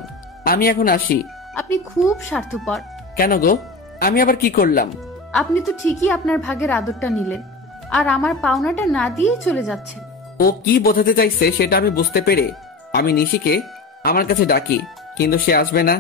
আমি এখন আসি। আপনি খুব স্বার্থপর। কেন গো, আমি আবার কি করলাম? আপনি তো ঠিকই আপনার ভাগের আদরটা নিলেন আর আমার পাওনাটা না দিয়ে চলে যাচ্ছেন। ও কি বোঝাতে চাইছে সেটা আমি বুঝতে পেরে আমি নিশিকে আমার কাছে ডাকি, কিন্তু সে আসবে না।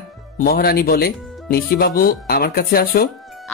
মহারানী বলে, নিশি বাবু আমার কাছে আসো।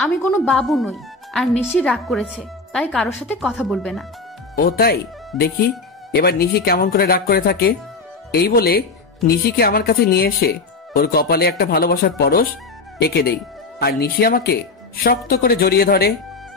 আমি কোনো বাবু নই, আর নিশি রাগ করেছে তাই কারোর সাথে কথা বলবে না। ও তাই? দেখি এবার নিশি কেমন করে রাগ করে থাকে। এই বলে নিশিকে আমার কাছে নিয়ে এসে ওর কপালে একটা ভালোবাসার পরশ এঁকে দেই আর নিশি আমাকে শক্ত করে জড়িয়ে ধরে।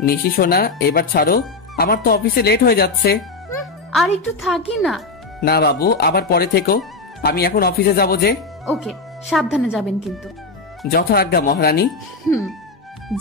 নিশি সোনা, এবার ছাড়ো, আমার তো অফিসে লেট হয়ে যাচ্ছে। আর একটু থাকি না। না বাবু, আবার পরে থেকো, আমি এখন অফিসে যাব যে। ওকে, সাবধানে যাবেন কিন্তু। যথা আজ্ঞা মহারানী।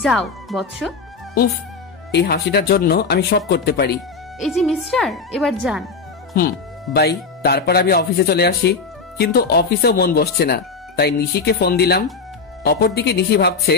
যাও বৎস। উফ, এই হাসিটার জন্য আমি সব করতে পারি। এই যে মিস্টার, এবার যান। বাই। তারপর আমি অফিসে চলে আসি, কিন্তু অফিসেও মন বসছে না। তাই নিশিকে ফোন দিলাম। অপরদিকে নিশি ভাবছে,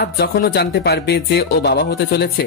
আজ যখন ও জানতে পারবে যে ও বাবা হতে চলেছে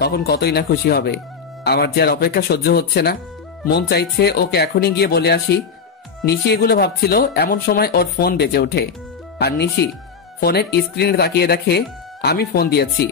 তখন কতই না খুশি হবে। আমার যে আর অপেক্ষা সহ্য হচ্ছে না, মন চাইছে ওকে এখনই গিয়ে বলে আসি। নিশি এগুলো ভাবছিল, এমন সময় ওর ফোন বেজে ওঠে আর নিশি ফোনের স্ক্রিনে তাকিয়ে দেখে আমি ফোন দিয়েছি।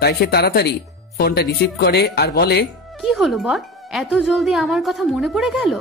তাই সে তাড়াতাড়ি ফোনটা রিসিভ করে আর বলে, কি হলো বর, এত জলদি আমার কথা মনে পড়ে গেল?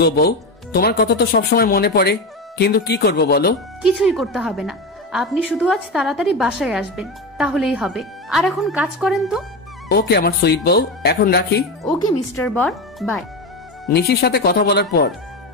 গো বউ, তোমার কথা তো সবসময় মনে পড়ে, কিন্তু কি করব বলো? কিছুই করতে হবে না, আপনি শুধু আজ তাড়াতাড়ি বাসায় আসবেন, তাহলেই হবে। আর এখন কাজ করেন তো। ওকে আমার সুইট বউ, এখন রাখি। ওকে মিস্টার বর, বাই। নিশির সাথে কথা বলার পর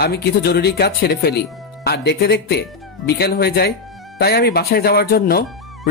আমি কিছু জরুরি কাজ ছেড়ে ফেলি আর দেখতে দেখতে বিকেল হয়ে যায়। তাই আমি বাসায় যাওয়ার জন্য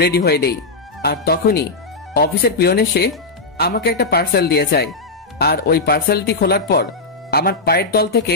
রেডি হয়ে নেই। আর তখনই অফিসের পিয়ন এসে আমাকে একটা পার্সেল দিয়ে যায় আর ওই পার্সেলটি খোলার পর আমার পায়ের তল থেকে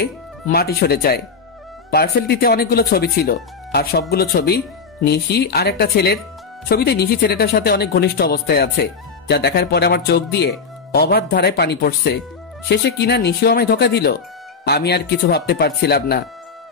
মাটি সরে যায়। পার্সেলটিতে অনেকগুলো ছবি ছিল আর সবগুলো ছবি নিশি আর একটা ছেলের। ছবিতে নিশি ছেলেটার সাথে অনেক ঘনিষ্ঠ অবস্থায় আছে, যা দেখার পরে আমার চোখ দিয়ে অবাধ ধারায় পানি পড়ছে। শেষে কিনা নিশিও আমায় ধোকা দিল। আমি আর কিছু ভাবতে পারছিলাম না।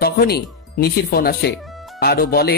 তখনই নিশির ফোন আসে আর ও বলে,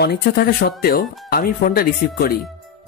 অনিচ্ছা থাকা সত্ত্বেও আমি ফোনটা রিসিভ করি।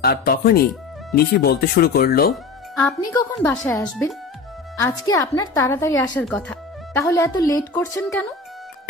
আর তখনই নিশি বলতে শুরু করলো, আপনি কখন বাসায় আসবেন? আজকে আপনার তাড়াতাড়ি আসার কথা, তাহলে এত লেট করছেন কেন?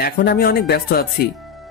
এখন আমি অনেক ব্যস্ত আছি,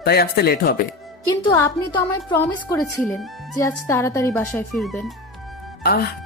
তাই আসতে লেট হবে। কিন্তু আপনি তো আমায় প্রমিস করেছিলেন যে আজ তাড়াতাড়ি বাসায় ফিরবেন।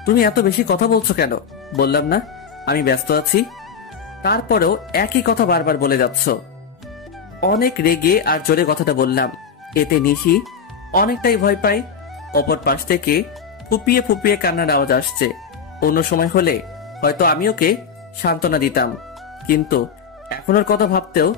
তুমি এত বেশি কথা বলছো কেন? বললাম না আমি ব্যস্ত আছি, তারপরেও একই কথা বারবার বলে যাচ্ছ। অনেক রেগে আর জোরে কথাটা বললাম। এতে নিশি অনেকটাই ভয় পায়। অপর পাশ থেকে ফুপিয়ে ফুপিয়ে কান্নার আওয়াজ আসছে। অন্য সময় হলে হয়তো আমি ওকে সান্ত্বনা দিতাম, কিন্তু এখন ওর কথা ভাবতেও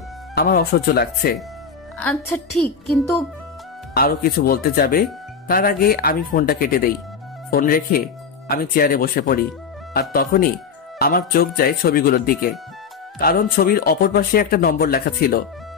আমার অসহ্য লাগছে। আচ্ছা ঠিক, কিন্তু আরো কিছু বলতে যাবে তার আগে আমি ফোনটা কেটে দেই। ফোন রেখে আমি চেয়ারে বসে পড়ি, আর তখনই আমার চোখ যায় ছবিগুলোর দিকে। কারণ ছবির অপর পাশে একটা নম্বর লেখা ছিল,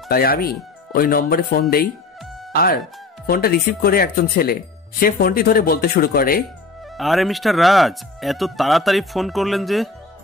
তাই আমি ওই নম্বরে ফোন দেই। আর ফোনটা রিসিভ করে একজন ছেলে, সে ফোনটি ধরে বলতে শুরু করে, আরে মিস্টার রাজ, এত তাড়াতাড়ি ফোন করলেন যে?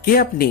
কে আপনি,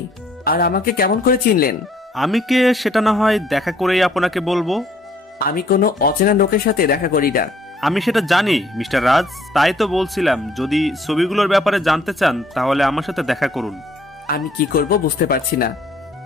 আর আমাকে কেমন করে চিনলেন? আমি কে সেটা না হয় দেখা করেই আপনাকে বলবো। আমি কোনো অচেনা লোকের সাথে দেখা করি না। আমি সেটা জানি মিস্টার রাজ, তাই তো বলছিলাম যদি ছবিগুলোর ব্যাপারে জানতে চান তাহলে আমার সাথে দেখা করুন। আমি কি করব বুঝতে পারছি না।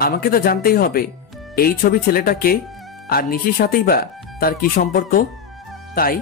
আমাকে তো জানতেই হবে এই ছবি ছেলেটাকে, আর নিশির সাথেই বা তার কি সম্পর্ক। তাই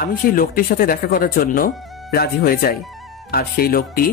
আমি সেই লোকটির সাথে দেখা করার জন্য রাজি হয়ে যাই, আর সেই লোকটি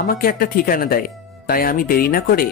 আমাকে একটা ঠিকানা দেয়। তাই আমি দেরি না করে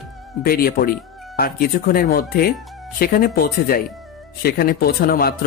বেরিয়ে পড়ি, আর কিছুক্ষণের মধ্যে সেখানে পৌঁছে যাই। সেখানে পৌঁছানো মাত্র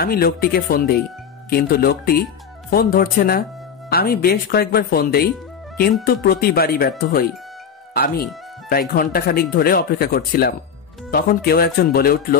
আমি লোকটিকে ফোন দেই, কিন্তু লোকটি ফোন ধরছে না। আমি বেশ কয়েকবার ফোন দেই, কিন্তু প্রতিবারই ব্যর্থ হই। আমি প্রায় ঘন্টাখানিক ধরে অপেক্ষা করছিলাম। তখন কেউ একজন বলে উঠল,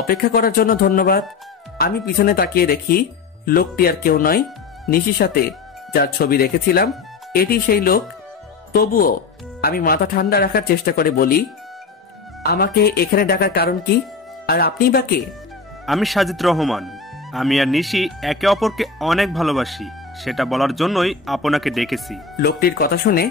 অপেক্ষা করার জন্য ধন্যবাদ। আমি পিছনে তাকিয়ে দেখি লোকটি আর কেউ নয়, নিশির সাথে যার ছবি রেখেছিলাম এটি সেই লোক। তবুও আমি মাথা ঠান্ডা রাখার চেষ্টা করে বলি, আমাকে এখানে ডাকার কারণ কি, আর আপনি বা কে? আমি সাজিদ রহমান। আমি আর নিশি একে অপরকে অনেক ভালোবাসি, সেটা বলার জন্যই আপনাকে ডেকেছি। লোকটির কথা শুনে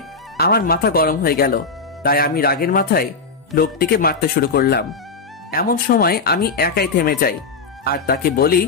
আমার মাথা গরম হয়ে গেল, তাই আমি রাগের মাথায় লোকটিকে মারতে শুরু করলাম। এমন সময় আমি একাই থেমে যাই, আর তাকে বলি,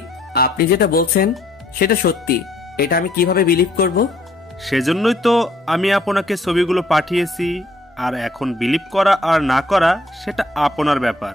আপনি যেটা বলছেন সেটা সত্যি, এটা আমি কিভাবে বিলিভ করব? সেজন্যই তো আমি আপনাকে ছবিগুলো পাঠিয়েছি, আর এখন বিলিভ করা আর না করা সেটা আপনার ব্যাপার।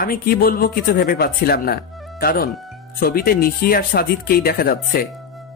আমি কি বলবো কিছু ভেবে পাচ্ছিলাম না, কারণ ছবিতে নিশি আর সাজিদকেই দেখা যাচ্ছে।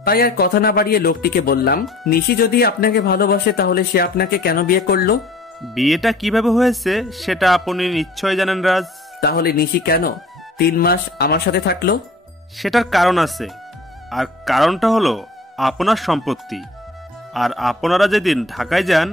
তাই আর কথা না বাড়িয়ে লোকটিকে বললাম, নিশি যদি আপনাকে ভালোবাসে তাহলে সে আপনাকে কেন বিয়ে করলো? বিয়েটা কিভাবে হয়েছে সেটা আপনি নিশ্চয় জানেন রাজ। তাহলে নিশি কেন 3 মাস আমার সাথে থাকলো? সেটার কারণ আছে, আর কারণটা হলো আপনার সম্পত্তি। আর আপনারা যেদিন ঢাকায় যান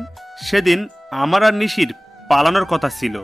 সেদিন আমার আর নিশির পালানোর কথা ছিল,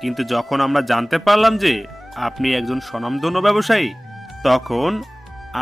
কিন্তু যখন আমরা জানতে পারলাম যে আপনি একজন স্বনামধন্য ব্যবসায়ী, তখন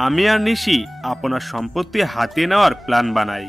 আমি আর নিশি আপনার সম্পত্তি হাতিয়ে নেওয়ার প্ল্যান বানাই।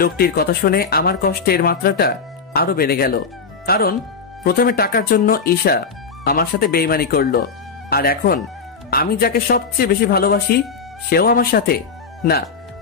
লোকটির কথা শুনে আমার কষ্টের মাত্রাটা আরো বেড়ে গেল, কারণ প্রথমে টাকার জন্য ঈশা আমার সাথে বেইমানি করলো, আর এখন আমি যাকে সবচেয়ে বেশি ভালোবাসি সেও আমার সাথে। না,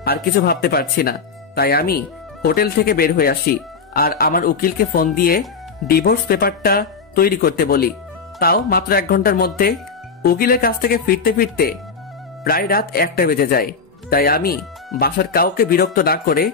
আর কিছু ভাবতে পারছি না। তাই আমি হোটেল থেকে বের হয়ে আসি, আর আমার উকিলকে ফোন দিয়ে ডিভোর্স পেপারটা তৈরি করতে বলি। তাও মাত্র 1 ঘন্টার মধ্যে। উকিলের কাছ থেকে ফিরতে ফিরতে প্রায় রাত 1টা বেজে যায়। তাই আমি বাসার কাউকে বিরক্ত না করে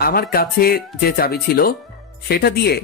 আমার কাছে যে চাবি ছিল সেটা দিয়ে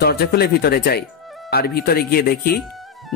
দরজা খুলে ভিতরে যাই, আর ভিতরে গিয়ে দেখি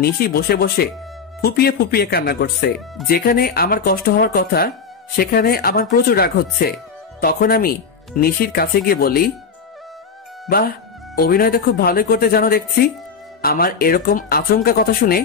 নিশি বসে বসে ফুপিয়ে ফুপিয়ে কান্না করছে। যেখানে আমার কষ্ট হওয়ার কথা সেখানে আমার প্রচুর রাগ হচ্ছে। তখন আমি নিশির কাছে গিয়ে বলি, বাহ, অভিনয়টা খুব ভালোই করতে জানো দেখছি। আমার এরকম আচমকা কথা শুনে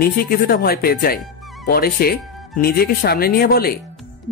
নিশি কিছুটা ভয় পেয়ে যায়। পরে সে নিজেকে সামনে নিয়ে বলে,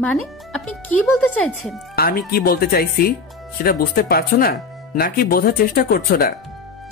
মানে আপনি কি বলতে চাইছেন? আমি কি বলতে চাইছি সেটা বুঝতে পারছো না, নাকি বোঝার চেষ্টা করছো না?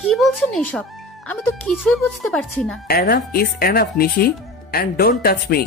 কি বলছেন এইসব? আমি তো কিছুই বুঝতে পারছি না। Enough is enough Nishi, and don't touch me.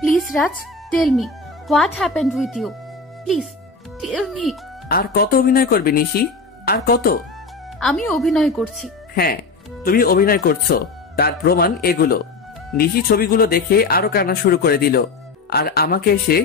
Please Raj, tell me what happened with you. Please tell me. আর কত অভিনয় করবে নিশি, আর কত? আমি অভিনয় করছি। হ্যাঁ, তুমি অভিনয় করছো, তার প্রমাণ এগুলো। নিশি ছবিগুলো দেখে আরো কান্না শুরু করে দিল, আর আমাকে এসে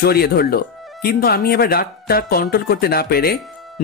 জড়িয়ে ধরলো। কিন্তু আমি এবার রাগটা কন্ট্রোল করতে না পেরে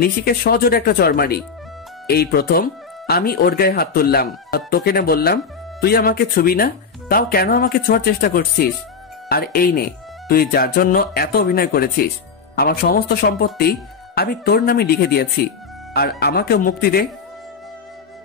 নিশিকে সজোরে একটা চড় মারি। এই প্রথম আমি ওর গায়ে হাত তুললাম, আর তোকে না বললাম তুই আমাকে ছুবি না, তাও কেন আমাকে ছোঁয়ার চেষ্টা করছিস? আর এই নে, তুই যার জন্য এত অভিনয় করেছিস, আমার সমস্ত সম্পত্তি আমি তোর নামে লিখে দিয়েছি, আর আমাকেও মুক্তি দে।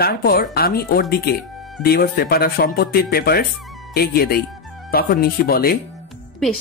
তারপর আমি ওর দিকে ডিভোর্স পেপার আর সম্পত্তির পেপারস এগিয়ে দেই। তখন নিশি বলে, বেশ,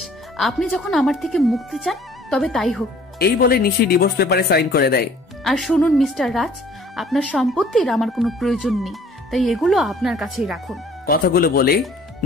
আপনি যখন আমার থেকে মুক্তি চান তবে তাই হোক। এই বলে নিশি ডিভোর্স পেপারে সাইন করে দেয়। আর শুনুন মিস্টার রাজ, আপনার সম্পত্তির আমার কোনো প্রয়োজন নেই, তাই এগুলো আপনার কাছেই রাখুন। কথাগুলো বলে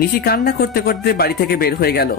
নিশি কান্না করতে করতে বাড়ি থেকে বের হয়ে গেল।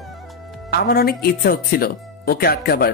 আমার অনেক ইচ্ছা হচ্ছিল ওকে আটকাবার,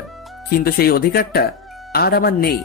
কিন্তু সেই অধিকারটা আর আমার নেই।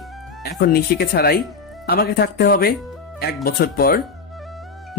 এখন নিশিকে ছাড়াই আমাকে থাকতে হবে। 1 বছর পর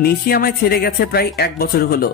নিশি আমায় ছেড়ে গেছে, প্রায় 1 বছর হলো।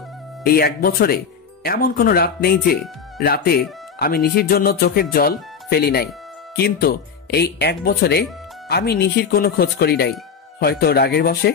এই 1 বছরে এমন কোনো রাত নেই যে রাতে আমি নিশির জন্য চোখের জল ফেলি নাই। কিন্তু এই 1 বছরে আমি নিশির কোনো খোঁজ করি নাই, হয়তো রাগের বশে।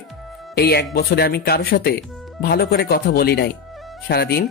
এই 1 বছরে আমি কারোর সাথে ভালো করে কথা বলি নাই। সারাদিন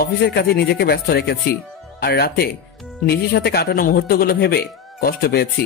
অফিসের কাজে নিজেকে ব্যস্ত রেখেছি, আর রাতে নিশির সাথে কাটানো মুহূর্তগুলো ভেবে কষ্ট পেয়েছি।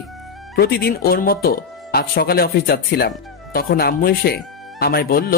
প্রতিদিন ওর মতো আজ সকালে অফিস যাচ্ছিলাম, তখন আম্মু এসে আমায় বলল,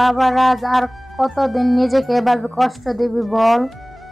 বাবা রাজ, আর কতদিন নিজেকে এভাবে কষ্ট দিবি বল?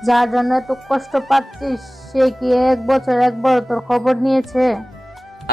যার জন্য এত কষ্ট পাচ্ছিস সে কি 1 বছর একবার তোর খবর নিয়েছে?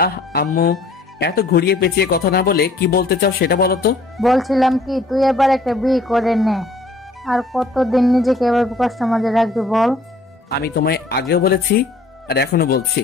আহ আম্মু, এত ঘুরিয়ে পেঁচিয়ে কথা না বলে কি বলতে চাও সেটা বলো তো। বলছিলাম কি, তুই এবার একটা বিয়ে করে নে। আর কতদিন নিজেকে এভাবে কষ্ট মাঝে রাখবি বল? আমি তোমায় আগেও বলেছি আর এখনো বলছি,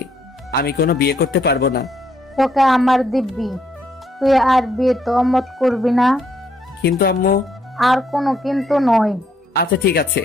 আমি কোনো বিয়ে করতে পারবো না। তোকে আমার দিব্যি, তুই আর বিয়ে তো অমত করবি না। কিন্তু আম্মু। আর কোনো কিন্তু নয়। আচ্ছা ঠিক আছে,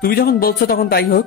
তুমি যখন বলছো তখন তাই হোক,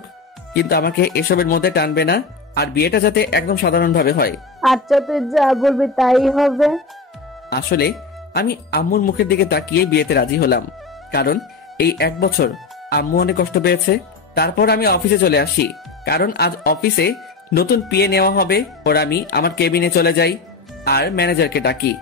কিন্তু আমাকে এসবের মধ্যে টানবে না, আর বিয়েটা যাতে একদম সাধারণ ভাবে হয়। আচ্ছা, তুই যা বলবি তাই হবে। আসলে আমি আম্মুর মুখের দিকে তাকিয়ে বিয়েতে রাজি হলাম, কারণ এই 1 বছর আম্মু অনেক কষ্ট পেয়েছে। তারপর আমি অফিসে চলে আসি, কারণ আজ অফিসে নতুন পিএ নেওয়া হবে। ওর আমি আমার কেবিনে চলে যাই আর ম্যানেজারকে ডাকি।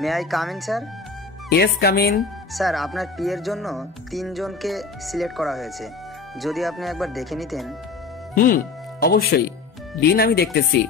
May I come in sir? Yes, come in. Sir, আপনার পিএর জন্য 3 জনকে সিলেক্ট করা হয়েছে, যদি আপনি একবার দেখে নিতেন। অবশ্যই দিন, আমি দেখতেছি।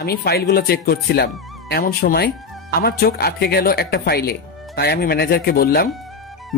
আমি ফাইলগুলো চেক করছিলাম, এমন সময় আমার চোখ আটকে গেল একটা ফাইলে। তাই আমি ম্যানেজারকে বললাম,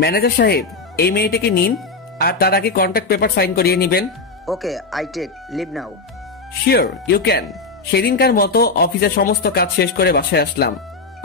ম্যানেজার সাহেব, এই মেয়েটিকে নিন, আর তার আগে কন্ট্রাক্ট পেপার সাইন করিয়ে নেবেন। Okay, I take leave now. Sure, you can. সেদিনকার মতো অফিসের সমস্ত কাজ শেষ করে বাসায় আসলাম,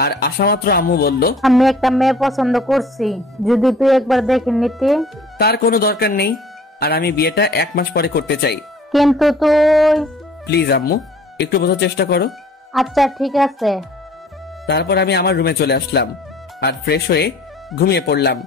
আর আসা মাত্র আম্মু বলল, আমি একটা মেয়ে পছন্দ করছি, যদি তুই একবার দেখে নিতে। তার কোনো দরকার নেই, আর আমি বিয়েটা 1 মাস পরে করতে চাই। কিন্তু তুই। প্লিজ আম্মু, একটু বোঝার চেষ্টা করো। আচ্ছা ঠিক আছে। তারপর আমি আমার রুমে চলে আসলাম আর ফ্রেশ হয়ে ঘুমিয়ে পড়লাম।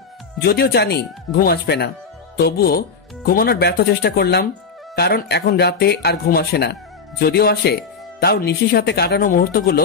যদিও জানি ঘুম আসবে না, তবুও ঘুমানোর ব্যর্থ চেষ্টা করলাম, কারণ এখন রাতে আর ঘুম আসে না। যদিও আসে, তাও নিশির সাথে কাটানো মুহূর্তগুলো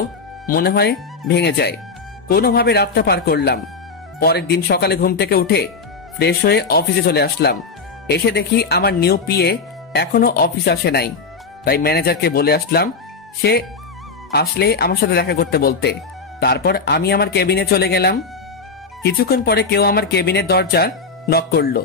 মনে হয় ভেঙে যায়। কোনোভাবে রাতটা পার করলাম। পরের দিন সকালে ঘুম থেকে উঠে ফ্রেশ হয়ে অফিসে চলে আসলাম। এসে দেখি আমার নিউ পিএ এখনো অফিস আসে নাই। তাই ম্যানেজারকে বলে আসলাম সে আসলে আমার সাথে দেখা করতে বলতে। তারপর আমি আমার কেবিনে চলে গেলাম। কিছুক্ষণ পরে কেউ আমার কেবিনের দরজা নক করলো,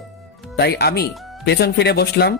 তাই আমি পেছন ফিরে বসলাম।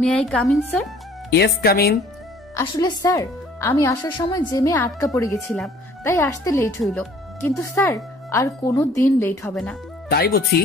May I come in sir? Yes, come in. আসলে স্যার, আমি আসার সময় জেমে আটকা পড়ে গেছিলাম, তাই আসতে লেট হইল। কিন্তু স্যার, আর কোনো দিন লেট হবে না। তাই বুঝি।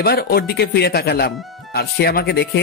এবার ওর দিকে ফিরে তাকালাম, আর সে আমাকে দেখে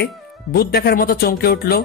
ভূত দেখার মতো চমকে উঠলো।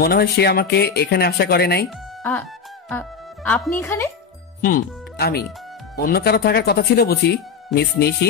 মনে হয় সে আমাকে এখানে আশা করে নাই। আপনি এখানে? আমি। অন্য কারো থাকার কথা ছিল বুঝি, মিস নিশি?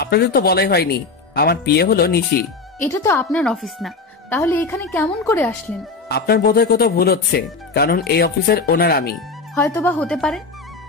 আপনাদের তো বলাই হয়নি আমার পিএ হলো নিশি। এটা তো আপনার অফিস না, তাহলে এখানে কেমন করে আসলেন? আপনার বোধহয় কোথাও ভুল হচ্ছে, কারণ এই অফিসের ওনার আমি। হয়তোবা হতে পারে,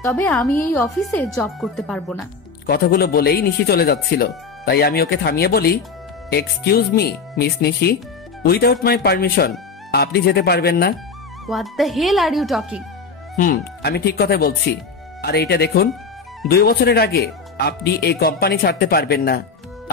তবে আমি এই অফিসে জব করতে পারবো না। কথাগুলো বলেই নিশি চলে যাচ্ছিল, তাই আমি ওকে থামিয়ে বলি, excuse me miss Nishi, without my permission আপনি যেতে পারবেন না। What the hell are you talking? আমি ঠিক কথাই বলছি। আর এইটা দেখুন, 2 বছরের আগে আপনি এই কোম্পানি ছাড়তে পারবেন না,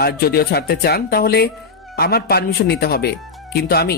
আর যদিও ছাড়তে চান তাহলে আমার পারমিশন নিতে হবে। কিন্তু আমি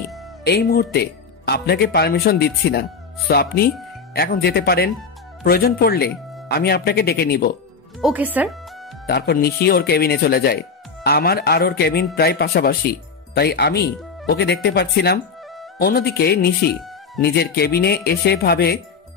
এই মুহূর্তে আপনাকে পারমিশন দিচ্ছি না, সো আপনি এখন যেতে পারেন। প্রয়োজন পড়লে আমি আপনাকে ডেকে নিব। Okay sir. তারপর নিশি ওর কেবিনে চলে যায়। আমার আর ওর কেবিন প্রায় পাশাপাশি, তাই আমি ওকে দেখতে পাচ্ছিলাম। অন্যদিকে নিশি নিজের কেবিনে এসে ভাবে,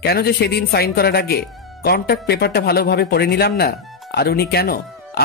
কেন যে সেদিন সাইন করার আগে কন্ট্রাক্ট পেপারটা ভালোভাবে পড়ে নিলাম না, আর উনি কেন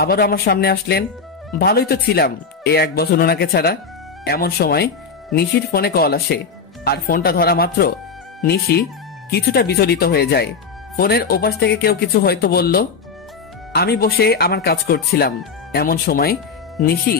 আবারও আমার সামনে আসলেন। ভালোই তো ছিলাম এই 1 বছর ওনাকে ছাড়া। এমন সময় নিশির ফোনে কল আসে, আর ফোনটা ধরা মাত্র নিশি কিছুটা বিচলিত হয়ে যায়। ফোনের ওপাশ থেকে কেউ কিছু হয়তো বলল। আমি বসে আমার কাজ করছিলাম, এমন সময় নিশি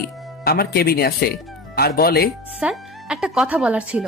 আমার কেবিনে আসে আর বলে, স্যার, একটা কথা বলার ছিল।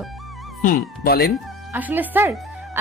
বলেন। আসলে স্যার,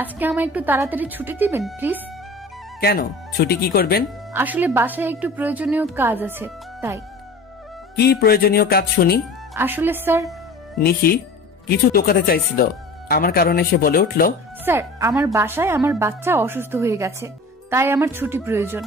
আজকে আমায় একটু তাড়াতাড়ি ছুটি দিবেন প্লিজ। কেন, ছুটি কি করবেন? আসলে বাসায় একটু প্রয়োজনীয় কাজ আছে, তাই। কি প্রয়োজনীয় কাজ শুনি? আসলে স্যার, নিশি কিছু টোকাতে চাইছিল, আমার কারণে সে বলে উঠল, স্যার আমার বাসায় আমার বাচ্চা অসুস্থ হয়ে গেছে, তাই আমার ছুটি প্রয়োজন।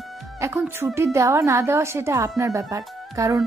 এখন ছুটি দেওয়া না দেওয়া সেটা আপনার ব্যাপার, কারণ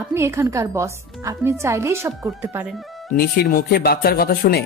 আপনি এখানকার বস, আপনি চাইলেই সব করতে পারেন। নিশির মুখে বাচ্চার কথা শুনে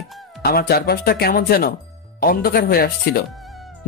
আমার চারপাশটা কেমন যেন অন্ধকার হয়ে আসছিল।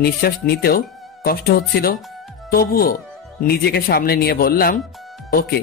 নিঃশ্বাস নিতেও কষ্ট হচ্ছিল। তবুও নিজেকে সামলে নিয়ে বললাম, ওকে,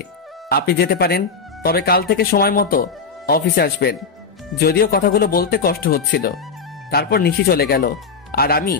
আপনি যেতে পারেন, তবে কাল থেকে সময় মতো অফিসে আসবেন। যদিও কথাগুলো বলতে কষ্ট হচ্ছিল। তারপর নিশি চলে গেল, আর আমি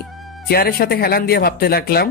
চেয়ারের সাথে হেলান দিয়ে ভাবতে লাগলাম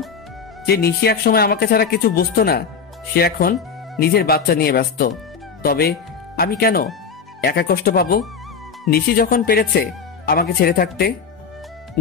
যে নিশি একসময় আমাকে ছাড়া কিছু বুঝতো না, সে এখন নিজের বাচ্চা নিয়ে ব্যস্ত। তবে আমি কেন একা কষ্ট পাবো? নিশি যখন পেরেছে আমাকে ছেড়ে থাকতে,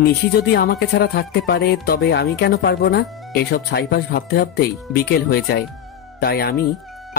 নিশি যদি আমাকে ছাড়া থাকতে পারে, তবে আমি কেন পারবো না? এসব ছাইপাশ ভাবতে ভাবতেই বিকেল হয়ে যায়। তাই আমি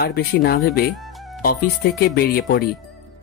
আর বেশি না ভেবে অফিস থেকে বেরিয়ে পড়ি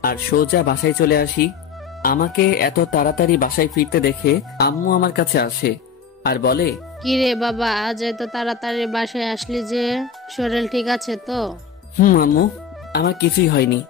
আর সোজা বাসায় চলে আসি। আমাকে এত তাড়াতাড়ি বাসায় ফিরতে দেখে আম্মু আমার কাছে আসে আর বলে, কিরে বাবা, আজ এত তাড়াতাড়ি বাসায় আসলি যে? শরীর ঠিক আছে তো? আম্মু, আমার কিছুই হয়নি,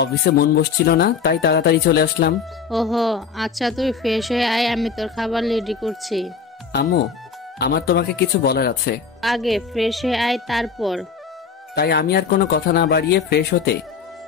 অফিসে মন বসছিল না, তাই তাড়াতাড়ি চলে আসলাম। ওহো আচ্ছা, তুই ফ্রেশ হয়ে আয়, আমি তোর খাবার রেডি করছি। আম্মু, আমার তোমাকে কিছু বলার আছে। আগে ফ্রেশ হয়ে আয়, তারপর। তাই আমি আর কোনো কথা না বাড়িয়ে ফ্রেশ হতে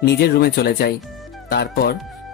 নিজের রুমে চলে যাই। তারপর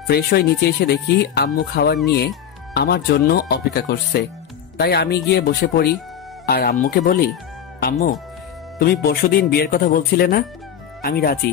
ফ্রেশ হয়ে নিচে এসে দেখি আম্মু খাবার নিয়ে আমার জন্য অপেক্ষা করছে। তাই আমি গিয়ে বসে পড়ি আর আম্মুকে বলি, আম্মু, তুমি পরশুদিন বিয়ের কথা বলছিলে না? আমি রাজি,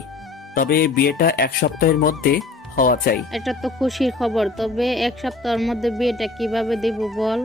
তবে বিয়েটা 1 সপ্তাহের মধ্যে হওয়া চাই। এটা তো খুশির খবর, তবে 1 সপ্তাহের মধ্যে বিয়েটা কিভাবে দেব বল?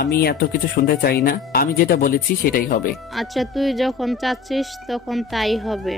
আমি এত কিছু শুনতে চাই না, আমি যেটা বলেছি সেটাই হবে। আচ্ছা, তুই যখন চাচ্ছিস তখন তাই হবে।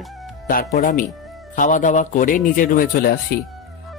তারপর আমি খাওয়া দাওয়া করে নিজের রুমে চলে আসি।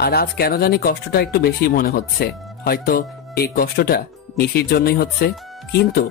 আর আজ কেন জানি কষ্টটা একটু বেশি মনে হচ্ছে। হয়তো এই কষ্টটা নিশির জন্যই হচ্ছে, কিন্তু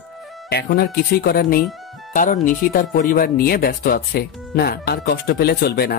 এখন আর কিছুই করার নেই, কারণ নিশি তার পরিবার নিয়ে ব্যস্ত আছে। না, আর কষ্ট পেলে চলবে না।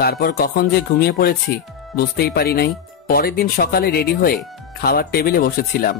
তারপর কখন যে ঘুমিয়ে পড়েছি বুঝতেই পারি নাই। পরের দিন সকালে রেডি হয়ে খাবার টেবিলে বসেছিলাম,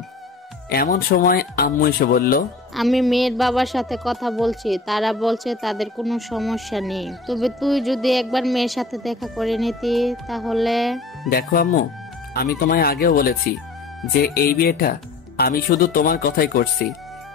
এমন সময় আম্মু এসে বলল, আমি মেয়ের বাবার সাথে কথা বলছি, তারা বলছে তাদের কোনো সমস্যা নেই, তবে তুই যদি একবার মেয়ের সাথে দেখা করে নিতি তাহলে। দেখো আম্মু, আমি তোমায় আগেও বলেছি যে এই বিয়েটা আমি শুধু তোমার কথাই করছি,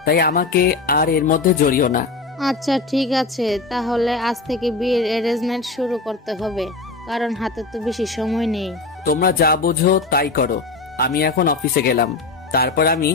তাই আমাকে আর এর মধ্যে জড়িও না। আচ্ছা ঠিক আছে, তাহলে আজ থেকে বিয়ের অ্যারেঞ্জমেন্ট শুরু করতে হবে, কারণ হাতে তো বেশি সময় নেই। তোমরা যা বোঝো তাই করো। আমি এখন অফিসে গেলাম। তারপর আমি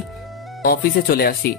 অফিসে চলে আসি।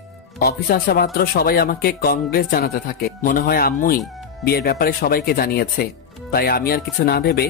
অফিসে আসা মাত্র সবাই আমাকে কংগ্রেস জানাতে থাকে। মনে হয় আম্মুই বিয়ের ব্যাপারে সবাইকে জানিয়েছে। তাই আমি আর কিছু না ভেবে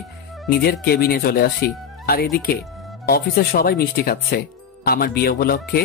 নিজের কেবিনে চলে আসি। আর এদিকে অফিসে সবাই মিষ্টি খাচ্ছে আমার বিয়ে উপলক্ষে।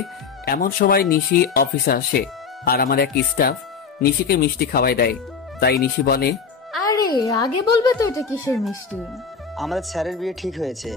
এমন সময় নিশি অফিসে আসে আর আমার এক স্টাফ নিশিকে মিষ্টি খাওয়াই দেয়। তাই নিশি বলে, আরে আগে বলবে তো এটা কিসের মিষ্টি? আমাদের স্যারের বিয়ে ঠিক হয়েছে,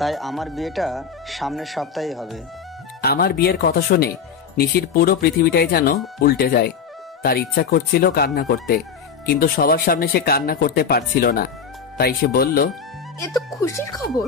তাই আমার বিয়েটা সামনের সপ্তাহে হবে। আমার বিয়ের কথা শুনে নিশির পুরো পৃথিবীটাই যেন উল্টে যায়। তার ইচ্ছা করছিল কান্না করতে, কিন্তু সবার সামনে সে কান্না করতে পারছিল না। তাই সে বলল, এ তো খুশির খবর।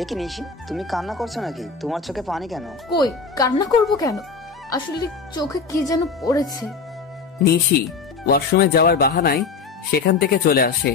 এ কি নিশি, তুমি কান্না করছো নাকি? তোমার চোখে পানি কেন? কই, কান্না করব কেন? আসলে চোখে কি যেন পড়েছে। নিশি ওয়াশরুমে যাওয়ার বাহানায় সেখান থেকে চলে আসে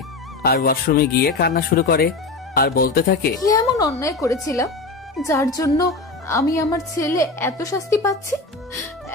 আর ওয়াশরুমে গিয়ে কান্না শুরু করে আর বলতে থাকে, কি এমন অন্যায় করেছিলাম যার জন্য আমি আমার ছেলে এত শাস্তি পাচ্ছি?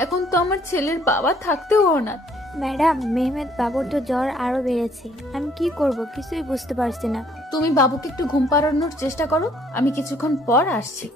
এখন তো আমার ছেলের বাবা থাকতেও অনাথ। ম্যাডাম, মেহমেদ বাবুর তো জ্বর আরো বেড়েছে, আমি কি করব কিছুই বুঝতে পারছি না। তুমি বাবুকে একটু ঘুম পাড়ানোর চেষ্টা করো, আমি কিছুক্ষণ পর আসছি।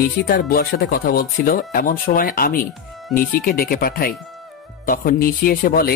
নিশি তার বুয়ার সাথে কথা বলছিল। এমন সময় আমি নিশিকে ডেকে পাঠাই। তখন নিশি এসে বলে,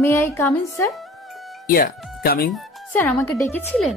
may I come in sir? Yeah coming. Sir আমাকে ডেকেছিলেন?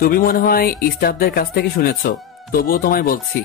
তুমি মনে হয় স্টাফদের কাছ থেকে শুনেছো, তবুও তোমায় বলছি,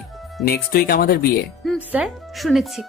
নেক্সট উইক আমাদের বিয়ে। স্যার শুনেছি।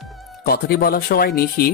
কথাটি বলার সময় নিশি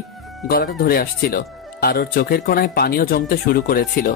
গলাটা ধরে আসছিল আর ওর চোখের কোণায় পানিও জমতে শুরু করেছিল,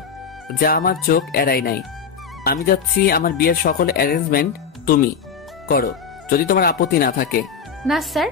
যা আমার চোখ এড়াই নাই। আমি যাচ্ছি, আমার বিয়ের সকল অ্যারেঞ্জমেন্ট তুমি করো, যদি তোমার আপত্তি না থাকে। না স্যার,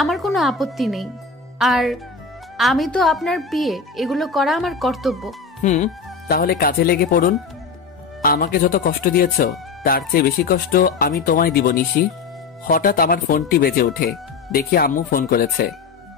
আমার কোনো আপত্তি নেই। আর আমি তো আপনার বিয়ে, এগুলো করা আমার কর্তব্য। তাহলে কাজে লেগে পড়ুন। আমাকে যত কষ্ট দিয়েছ তার চেয়ে বেশি কষ্ট আমি তোমায় দিব নিশি। হঠাৎ আমার ফোনটি বেজে ওঠে, দেখি আম্মু ফোন করেছে।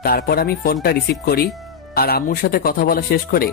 তারপর আমি ফোনটা রিসিভ করি আর আম্মুর সাথে কথা বলা শেষ করে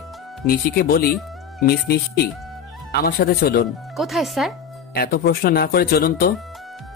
নিশিকে বলি, মিস নিশি, আমার সাথে চলুন। কোথায় স্যার? এত প্রশ্ন না করে চলুন তো।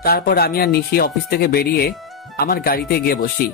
তারপর আমি আর নিশি অফিস থেকে বেরিয়ে আমার গাড়িতে গিয়ে বসি,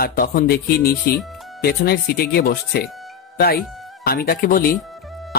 আর তখন দেখি নিশি পেছনের সিটে গিয়ে বসছে। তাই আমি তাকে বলি,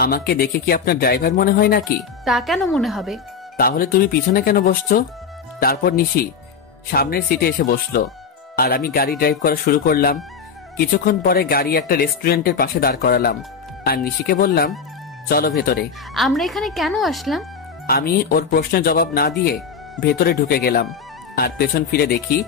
আমাকে দেখে কি আপনার ড্রাইভার মনে হয় নাকি? তা কেন মনে হবে? তাহলে তুমি পিছনে কেন বসছো? তারপর নিশি সামনের সিটে এসে বসলো, আর আমি গাড়ি ড্রাইভ করা শুরু করলাম। কিছুক্ষণ পরে গাড়ি একটা রেস্টুরেন্টের পাশে দাঁড় করালাম, আর নিশিকে বললাম, চলো ভেতরে। আমরা এখানে কেন আসলাম? আমি ওর প্রশ্নের জবাব না দিয়ে ভেতরে ঢুকে গেলাম, আর পেছন ফিরে দেখি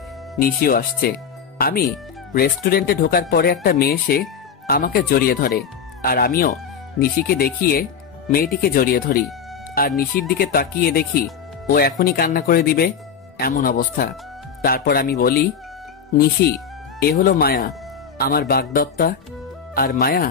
নিশিও আসছে। আমি রেস্টুরেন্টে ঢোকার পরে একটা মেয়ে এসে আমাকে জড়িয়ে ধরে, আর আমিও নিশিকে দেখিয়ে মেয়েটিকে জড়িয়ে ধরি। আর নিশির দিকে তাকিয়ে দেখি ও এখনই কান্না করে দিবে এমন অবস্থা। তারপর আমি বলি, নিশি, এ হলো মায়া, আমার বাগদত্তা। আর মায়া,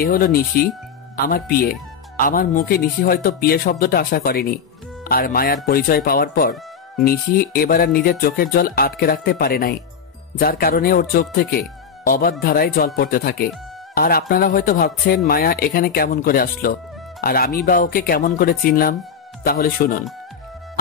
এ হলো নিশি, আমার পিয়ে। আমার মুখে নিশি হয়তো পিয়ে শব্দটা আশা করেনি। আর মায়ার পরিচয় পাওয়ার পর নিশি এবার আর নিজের চোখের জল আটকে রাখতে পারে নাই, যার কারণে ওর চোখ থেকে অবাধ ধারায় জল পড়তে থাকে। আর আপনারা হয়তো ভাবছেন মায়া এখানে কেমন করে আসলো, আর আমি বা ওকে কেমন করে চিনলাম। তাহলে শুনুন,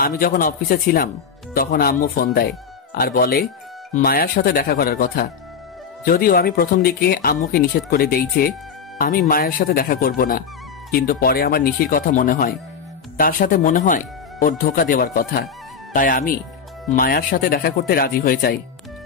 আমি যখন অফিসে ছিলাম তখন আম্মু ফোন দেয় আর বলে মায়ার সাথে দেখা করার কথা। যদিও আমি প্রথম দিকে আম্মুকে নিষেধ করে দেই যে আমি মায়ের সাথে দেখা করব না, কিন্তু পরে আমার নিশির কথা মনে হয়, তার সাথে মনে হয় ওর ধোকা দেওয়ার কথা। তাই আমি মায়ার সাথে দেখা করতে রাজি হয়ে যাই,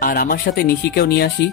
আর আমার সাথে নিশিকেও নিয়ে আসি।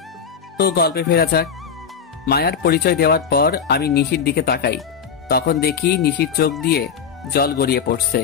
তো গল্পে ফেরা যাক। মায়ার পরিচয় দেওয়ার পর আমি নিশির দিকে তাকাই, তখন দেখি নিশির চোখ দিয়ে জল গড়িয়ে পড়ছে।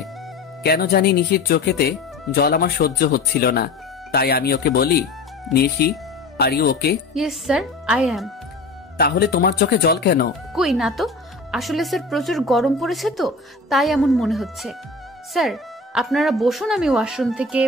কেন জানি নিশির চোখেতে জল আমার সহ্য হচ্ছিল না। তাই আমি ওকে বলি, Nishi, are you okay? Yes sir, I am. তাহলে তোমার চোখে জল কেন? কই না তো, আসলে স্যার প্রচুর গরম পড়েছে তো, তাই এমন মনে হচ্ছে। স্যার আপনারা বসুন, আমি ওয়াশরুম থেকে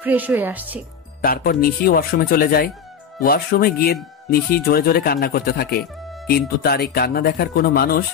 ফ্রেশ হয়ে আসছি। তারপর নিশি ওয়াশরুমে চলে যায়। ওয়াশরুমে গিয়ে নিশি জোরে জোরে কান্না করতে থাকে, কিন্তু তার এই কান্না দেখার কোনো মানুষ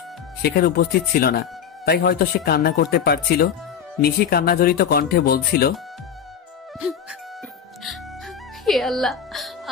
সেখানে উপস্থিত ছিল না, তাই হয়তো সে কান্না করতে পারছিল। নিশি কান্নাজড়িত কণ্ঠে বলছিল, হে আল্লাহ,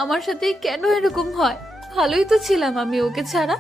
আমার সাথে কেন এরকম হয়? ভালোই তো ছিলাম আমি ওকে ছাড়া,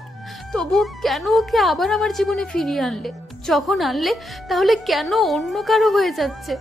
তবু কেন ওকে আবার আমার জীবনে ফিরিয়ে আনলে? যখন আনলে তাহলে কেন অন্য কারো হয়ে যাচ্ছে?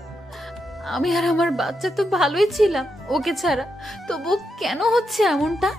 আমি আর আমার বাচ্চা তো ভালোই ছিলাম ওকে ছাড়া, তবু কেন হচ্ছে এমনটা?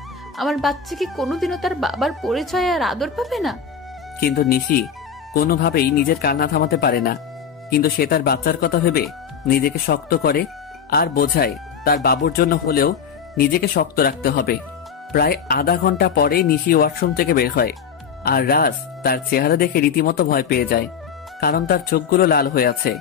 আমার বাচ্চা কি কোনোদিনও তার বাবার পরিচয় আর আদর পাবে না? কিন্তু নিশি কোনোভাবেই নিজের কান্না থামাতে পারে না। কিন্তু সে তার বাচ্চার কথা ভেবে নিজেকে শক্ত করে আর বোঝায় তার বাবুর জন্য হলেও নিজেকে শক্ত রাখতে হবে। প্রায় আধা ঘন্টা পরে নিশি ওয়াশরুম থেকে বের হয়, আর রাজ তার চেহারা দেখে রীতিমতো ভয় পেয়ে যায়, কারণ তার চোখগুলো লাল হয়ে আছে,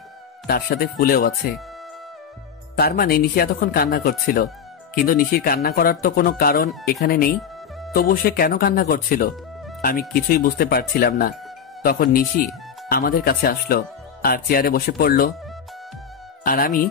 তার সাথে ফুলেও আছে। তার মানে নিশি এতক্ষণ কান্না করছিল, কিন্তু নিশির কান্না করার তো কোনো কারণ এখানে নেই। তবু সে কেন কান্না করছিল আমি কিছুই বুঝতে পারছিলাম না। তখন নিশি আমাদের কাছে আসলো আর চেয়ারে বসে পড়লো, আর আমি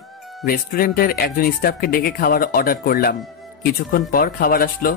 রেস্টুরেন্টের একজন স্টাফকে ডেকে খাবার অর্ডার করলাম। কিছুক্ষণ পর খাবার আসলো।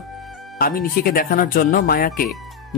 আমি নিশিকে দেখানোর জন্য মায়াকে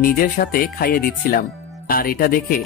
নিজের সাথে খাইয়ে দিচ্ছিলাম, আর এটা দেখে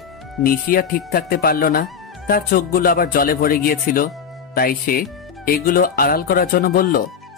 নিশি আর ঠিক থাকতে পারল না। তার চোখগুলো আবার জলে ভরে গিয়েছিল, তাই সে এগুলো আড়াল করার জন্য বলল,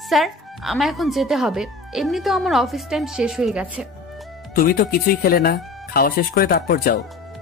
স্যার আমার এখন যেতে হবে, এমনি তো আমার অফিস টাইম শেষ হয়ে গেছে। তুমি তো কিছুই খেলে না, খাওয়া শেষ করে তারপর যাও।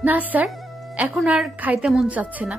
না স্যার, এখন আর খাইতে মন চাচ্ছে না।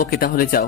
ওকে, তাহলে যাও।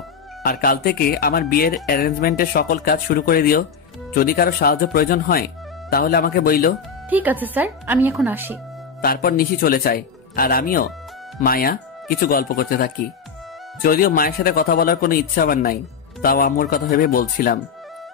আর কাল থেকে আমার বিয়ের অ্যারেঞ্জমেন্টের সকল কাজ শুরু করে দিও। যদি কারো সাহায্য প্রয়োজন হয় তাহলে আমাকে বইলো। ঠিক আছে স্যার, আমি এখন আসি। তারপর নিশি চলে যায়, আর আমিও মায়া কিছু গল্প করতে থাকি। যদিও মায়ের সাথে কথা বলার কোনো ইচ্ছা আমার নাই, তাও আম্মুর কথা ভেবে বলছিলাম।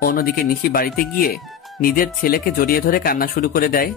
অন্যদিকে নিশি বাড়িতে গিয়ে নিজের ছেলেকে জড়িয়ে ধরে কান্না শুরু করে দেয়,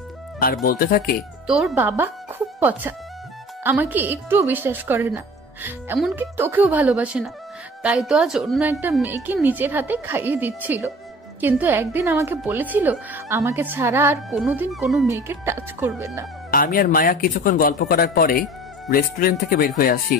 আর বলতে থাকে, তোর বাবা খুব পচা, আমাকে একটুও বিশ্বাস করে না, এমনকি তোকেও ভালোবাসে না। তাই তো আজ অন্য একটা মেয়েকে নিজের হাতে খাইয়ে দিচ্ছিল, কিন্তু একদিন আমাকে বলেছিল আমাকে ছাড়া আর কোনোদিন কোনো মেয়েকে টাচ করবে না। আমি আর মায়া কিছুক্ষণ গল্প করার পরে রেস্টুরেন্ট থেকে বের হয়ে আসি,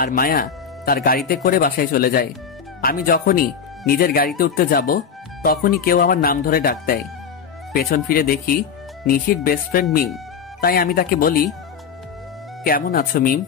আর মায়া তার গাড়িতে করে বাসায় চলে যায়। আমি যখনই নিজের গাড়িতে উঠতে যাব তখনই কেউ আমার নাম ধরে ডাক দেয়। পেছন ফিরে দেখি নিশির বেস্ট ফ্রেন্ড মিম। তাই আমি তাকে বলি, কেমন আছো মিম,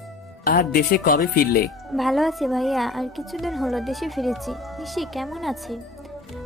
আর দেশে কবে ফিরলে? ভালো আছি ভাইয়া, আর কিছুদিন হলো দেশে ফিরেছি। নিশি কেমন আছে?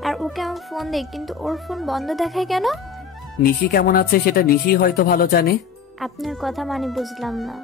আর ওকে আমি ফোন দেই, কিন্তু ওর ফোন বন্ধ দেখায় কেন? নিশি কেমন আছে সেটা নিশি হয়তো ভালো জানে। আপনার কথা মানে বুঝলাম না।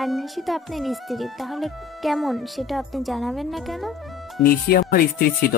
আর নিশি তো আপনার স্ত্রী, তাহলে কেমন সেটা আপনি জানাবেন না কেন? নিশি আমার স্ত্রী ছিল,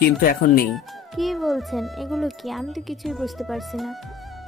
কিন্তু এখন নেই। কি বলছেন এগুলো? কি আমি তো কিছুই বুঝতে পারছি না।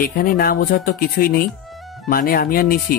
এখানে না বোঝার তো কিছুই নেই, মানে আমি আর নিশি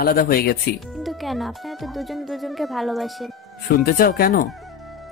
আলাদা হয়ে গেছি। কিন্তু কেন? আপনারা তো দুজন দুজনকে ভালোবাসেন। শুনতে চাও কেন?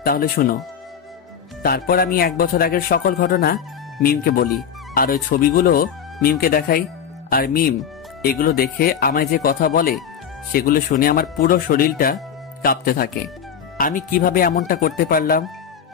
তাহলে শুনো। তারপর আমি 1 বছর আগের সকল ঘটনা মিমকে বলি, আর ওই ছবিগুলো মিমকে দেখাই। আর মিম এগুলো দেখে আমায় যে কথা বলে সেগুলো শুনে আমার পুরো শরীরটা কাঁপতে থাকে। আমি কিভাবে এমনটা করতে পারলাম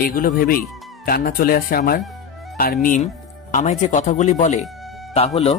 এগুলো ভেবেই কান্না চলে আসে আমার। আর মিম আমায় যে কথাগুলি বলে তা হলো,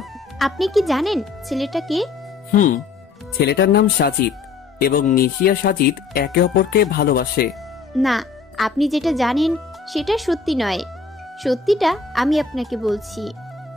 আপনি কি জানেন ছেলেটা কে? ছেলেটার নাম সাজিদ, এবং নিশি আর সাজিদ একে অপরকে ভালোবাসে। না, আপনি যেটা জানেন সেটা সত্যি নয়। সত্যিটা আমি আপনাকে বলছি।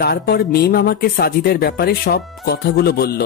তারপর মিম আমাকে সাজিদের ব্যাপারে সব কথাগুলো বলল,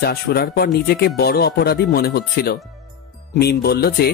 যা শোনার পর নিজেকে বড় অপরাধী মনে হচ্ছিল। মিম বলল যে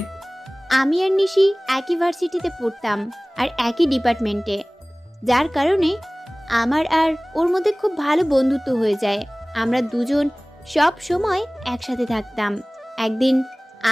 আমি আর নিশি একই ভার্সিটিতে পড়তাম আর একই ডিপার্টমেন্টে, যার কারণে আমার আর ওর মধ্যে খুব ভালো বন্ধুত্ব হয়ে যায়। আমরা দুজন সব সময় একসাথে থাকতাম। একদিন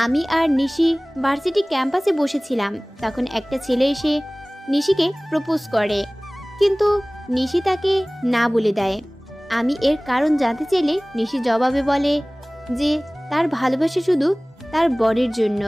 আমি আর নিশি ভার্সিটি ক্যাম্পাসে বসেছিলাম, তখন একটা ছেলে এসে নিশিকে প্রপোজ করে, কিন্তু নিশি তাকে না বলে দেয়। আমি এর কারণ জানতে চাইলে নিশি জবাবে বলে যে তার ভালোবাসা শুধু তার বরের জন্য।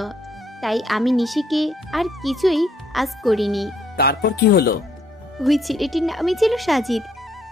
তাই আমি নিশিকে আর কিছুই আজ করিনি। তারপর কি হলো? ওই ছেলেটির নামই ছিল সাজিদ,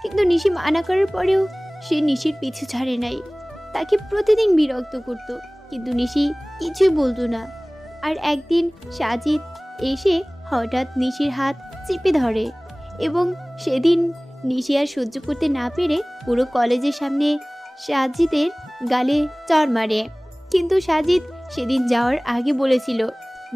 কিন্তু নিশি মানা করার পরেও সে নিশির পিছু ছাড়ে নাই। তাকে প্রতিদিন বিরক্ত করত, কিন্তু নিশি কিছুই বলতো না। আর একদিন সাজিদ এসে হঠাৎ নিশির হাত চেপে ধরে, এবং সেদিন নিশি আর সহ্য করতে না পেরে পুরো কলেজের সামনে সাজিদের গালে চড় মারে। কিন্তু সাজিদ সেদিন যাওয়ার আগে বলেছিল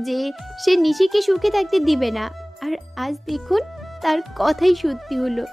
যে সে নিশিকে সুখে থাকতে দিবে না, আর আজ দেখুন তার কথাই সত্যি হলো।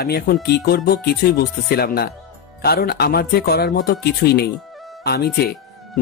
আমি এখন কি করব কিছুই বুঝতেছিলাম না, কারণ আমার যে করার মতো কিছুই নেই। আমি যে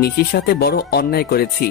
নিশির সাথে বড় অন্যায় করেছি।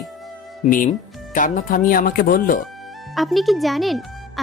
মিম কান্না থামিয়ে আমাকে বলল, আপনি কি জানেন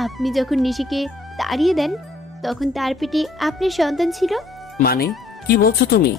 আপনি যখন নিশিকে তাড়িয়ে দেন তখন তার পেটে আপনার সন্তান ছিল? মানে কি বলছো তুমি?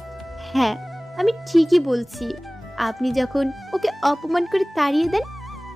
হ্যাঁ, আমি ঠিকই বলছি। আপনি যখন ওকে অপমান করে তাড়িয়ে দেন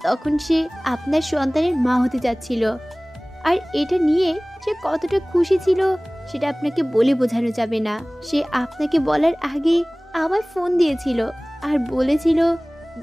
তখন সে আপনার সন্তানের মা হতে যাচ্ছিল। আর এটা নিয়ে সে কতটা খুশি ছিল সেটা আপনাকে বলে বোঝানো যাবে না। সে আপনাকে বলার আগে আমায় ফোন দিয়েছিল আর বলেছিল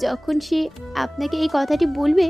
যখন সে আপনাকে এই কথাটি বলবে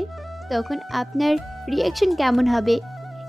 তখন আপনার রিয়াকশন কেমন হবে,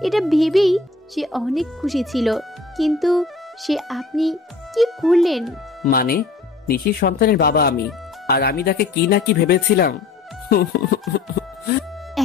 এটা ভেবেই সে অনেক খুশি ছিল। কিন্তু সে আপনি কি করলেন? মানে নিশির সন্তানের বাবা আমি, আর আমি তাকে কি না কি ভেবেছিলাম।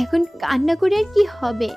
এখন কান্না করে আর কি হবে?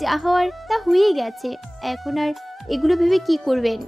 যা হওয়ার তা হয়ে গেছে। এখন আর এগুলো ভেবে কি করবেন?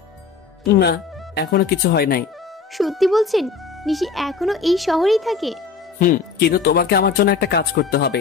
না, এখনো কিছু হয় নাই। সত্যি বলছেন? নিশি এখনো এই শহরেই থাকে? কিন্তু তোমাকে আমার জন্য একটা কাজ করতে হবে,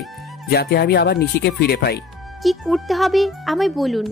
যাতে আমি আবার নিশিকে ফিরে পাই। কি করতে হবে আমায় বলুন।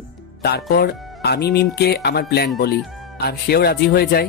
তারপর আমি মিমকে আমার প্ল্যান বলি, আর সেও রাজি হয়ে যায়।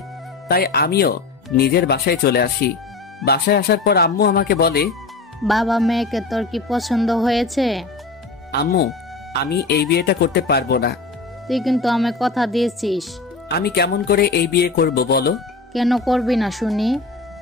তাই আমিও নিজের বাসায় চলে আসি। বাসায় আসার পর আম্মু আমাকে বলে, বাবা মেয়েকে তোর কি পছন্দ হয়েছে? আম্মু আমি এই বিয়েটা করতে পারবো না। তুই কিন্তু আমায় কথা দিয়েছিস। আমি কেমন করে এই বিয়ে করব বলো? কেন করবি না শুনি?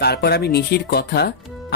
তারপর আমি নিশির কথা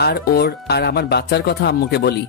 আর ওর আর আমার বাচ্চার কথা আম্মুকে বলি।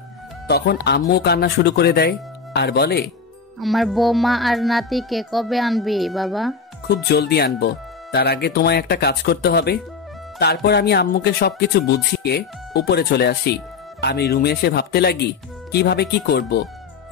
তখন আম্মু কান্না শুরু করে দেয় আর বলে, আমার বৌমা আর নাতিকে কবে আনবি বাবা? খুব জলদি আনবো, তার আগে তোমায় একটা কাজ করতে হবে। তারপর আমি আম্মুকে সবকিছু বুঝিয়ে উপরে চলে আসি। আমি রুমে এসে ভাবতে লাগি কিভাবে কি করব।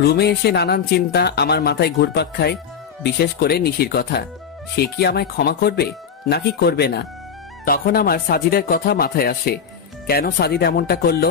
রুমে এসে নানান চিন্তা আমার মাথায় ঘুরপাক খায়, বিশেষ করে নিশির কথা। সে কি আমায় ক্ষমা করবে নাকি করবে না? তখন আমার সাজিদের কথা মাথায় আসে। কেন সাজিদ এমনটা করলো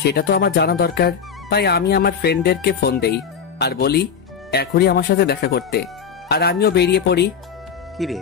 সেটা তো আমার জানা দরকার। তাই আমি আমার ফ্রেন্ডদেরকে ফোন দেই আর বলি এখনই আমার সাথে দেখা করতে, আর আমিও বেরিয়ে পড়ি। কিরে,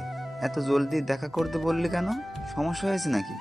এত জলদি দেখা করতে বললি কেন? সমস্যা হয়েছে নাকি?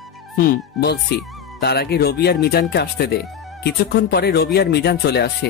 বলছি। তার আগে রবি আর মিজানকে আসতে দে। কিছুক্ষণ পরে রবি আর মিজান চলে আসে,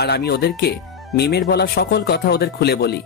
আর আমি ওদেরকে মিমের বলা সকল কথা ওদের খুলে বলি।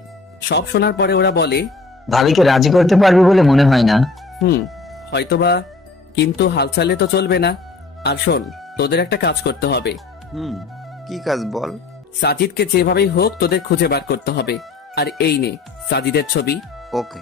সব শোনার পরে ওরা বলে, ভাবিকে রাজি করতে পারবি বলে মনে হয় না। হয়তোবা, কিন্তু হালচালে তো চলবে না। আর শোন, তোদের একটা কাজ করতে হবে। কি কাজ বল? সাজিদকে যেভাবেই হোক তোদের খুঁজে বার করতে হবে। আর এই নে সাজিদের ছবি। ওকে,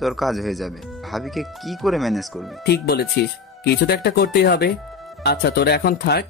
তোর কাজ হয়ে যাবে। ভাবিকে কি করে ম্যানেজ করবি? ঠিক বলেছিস, কিছু তো একটা করতেই হবে। আচ্ছা তোরা এখন থাক,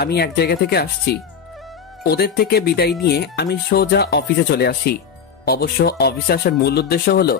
আমি এক জায়গা থেকে আসছি। ওদের থেকে বিদায় নিয়ে আমি সোজা অফিসে চলে আসি। অবশ্য অফিসে আসার মূল উদ্দেশ্য হলো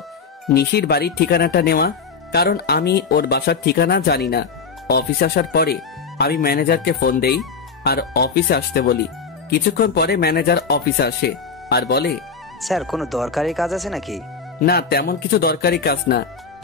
নিশির বাড়ির ঠিকানাটা নেওয়া, কারণ আমি ওর বাসার ঠিকানা জানি না। অফিসে আসার পরে আমি ম্যানেজারকে ফোন দেই আর অফিসে আসতে বলি। কিছুক্ষণ পরে ম্যানেজার অফিসে আসে আর বলে, স্যার কোনো দরকারি কাজ আছে নাকি? না, তেমন কিছু দরকারি কাজ না,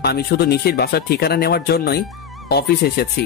আমি শুধু নিশির বাসার ঠিকানা নেওয়ার জন্যই অফিসে এসেছি।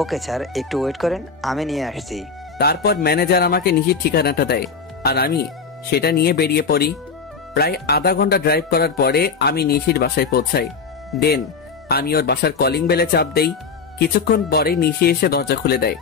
ওকে স্যার, একটু ওয়েট করেন, আমি নিয়ে আসছি। তারপর ম্যানেজার আমাকে নিশির ঠিকানাটা দেয় আর আমি সেটা নিয়ে বেরিয়ে পড়ি। প্রায় আধা ঘন্টা ড্রাইভ করার পরে আমি নিশির বাসায় পৌঁছাই। দেন আমি ওর বাসার কলিং বেলে চাপ দেই। কিছুক্ষণ পরে নিশি এসে দরজা খুলে দেয়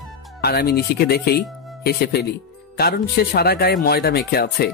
আর আমি নিশিকে দেখেই হেসে ফেলি, কারণ সে সারা গায়ে ময়দা মেখে আছে।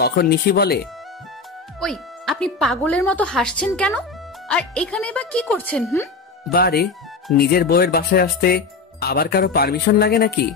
তখন নিশি বলে, ওই আপনি পাগলের মতো হাসছেন কেন? আর এখানে বা কি করছেন? বারে, নিজের বউয়ের বাসায় আসতে আবার কারো পারমিশন লাগে নাকি?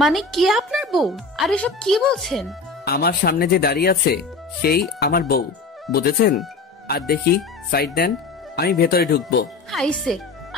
মানে কি আপনার বউ? আর এসব কি বলছেন? আমার সামনে যে দাঁড়িয়ে আছে সেই আমার বউ, বুঝেছেন? আর দেখি সাইড দেন, আমি ভেতরে ঢুকবো। হাইসে,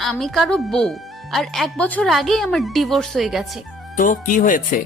আমি কারো বউ? আর 1 বছর আগেই আমার ডিভোর্স হয়ে গেছে। তো কি হয়েছে,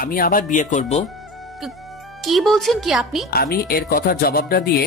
আমি আবার বিয়ে করব। কি বলছেন কি আপনি? আমি এর কথার জবাবটা দিয়ে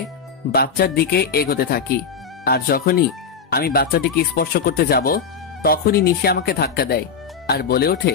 বাচ্চার দিকে এগোতে থাকি, আর যখনই আমি বাচ্চাটিকে স্পর্শ করতে যাব তখনই নিশি আমাকে ধাক্কা দেয় আর বলে ওঠে,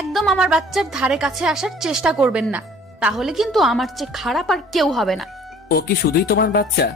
একদম আমার বাচ্চার ধারে কাছে আসার চেষ্টা করবেন না, তাহলে কিন্তু আমার চেয়ে খারাপ আর কেউ হবে না। ও কি শুধুই তোমার বাচ্চা?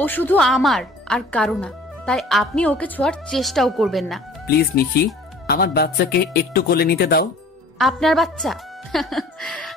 ও শুধু আমার আর কারো না, তাই আপনি ওকে ছোঁয়ার চেষ্টাও করবেন না। প্লিজ নিশি, আমার বাচ্চাকে একটু কোলে নিতে দাও। আপনার বাচ্চা?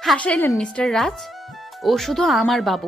হাসাইলেন মিস্টার রাজ। ও শুধু আমার বাবু,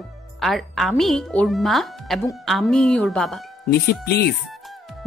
আর আমি ওর মা এবং আমি ওর বাবা। নিশি প্লিজ।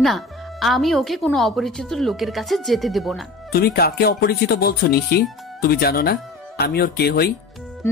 না, আমি ওকে কোনো অপরিচিত লোকের কাছে যেতে দেব না। তুমি কাকে অপরিচিত বলছো নিশি? তুমি জানো না আমি ওর কে হই?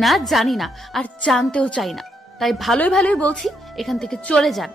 না, জানি না, আর জানতেও চাই না। তাই ভালোই ভালোই বলছি, এখান থেকে চলে যান,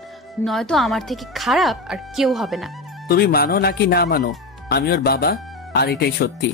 নয়তো আমার থেকে খারাপ আর কেউ হবে না। তুমি মানো নাকি না মানো, আমি ওর বাবা, আর এটাই সত্যি।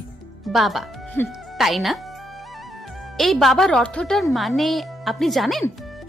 বাবা? তাই না? এই বাবার অর্থটার মানে আপনি জানেন?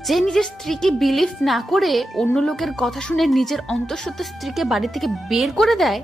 যে নিজের স্ত্রীকে বিলিভ না করে অন্য লোকের কথা শুনে নিজের অন্তঃসত্ত্বা স্ত্রীকে বাড়ি থেকে বের করে দেয়,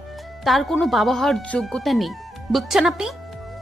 তার কোনো বাবা হওয়ার যোগ্যতা নেই, বুঝছেন আপনি?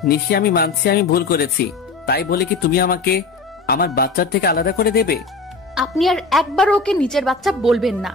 নিশি, আমি মানছি আমি ভুল করেছি, তাই বলে কি তুমি আমাকে আমার বাচ্চার থেকে আলাদা করে দেবে? আপনি আর একবার ওকে নিজের বাচ্চা বলবেন না।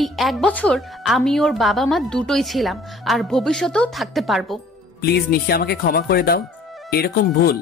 এই 1 বছর আমি ওর বাবা মা দুটোই ছিলাম, আর ভবিষ্যতেও থাকতে পারবো। প্লিজ নিশি, আমাকে ক্ষমা করে দাও, এরকম ভুল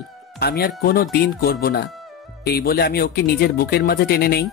আমি আর কোনো দিন করব না। এই বলে আমি ওকে নিজের বুকের মাঝে টেনে নেই।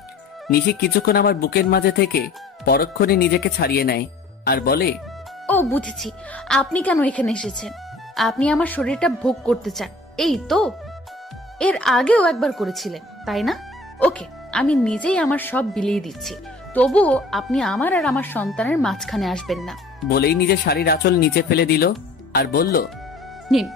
নিশি কিছুক্ষণ আমার বুকের মাঝে থেকে পরক্ষণে নিজেকে ছাড়িয়ে নেয় আর বলে, ও বুঝেছি, আপনি কেন এখানে এসেছেন। আপনি আমার শরীরটা ভোগ করতে চান, এই তো? এর আগেও একবার করেছিলেন, তাই না? ওকে, আমি নিজেই আমার সব বিলিয়ে দিচ্ছি, তবুও আপনি আমার আর আমার সন্তানের মাঝখানে আসবেন না। বলেই নিজের শাড়ির আঁচল নিচে ফেলে দিল আর বলল, নিন,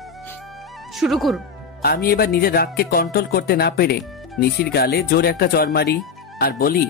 শুরু করুন। আমি এবার নিজের রাগকে কন্ট্রোল করতে না পেরে নিশির গালে জোরে একটা চড় মারি আর বলি,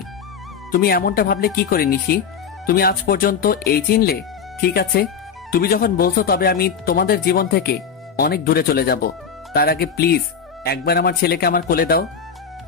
তুমি এমনটা ভাবলে কি করে নিশি? তুমি আজ পর্যন্ত এই চিনলে? ঠিক আছে, তুমি যখন বলছো তবে আমি তোমাদের জীবন থেকে অনেক দূরে চলে যাব। তার আগে প্লিজ একবার আমার ছেলেকে আমার কোলে দাও।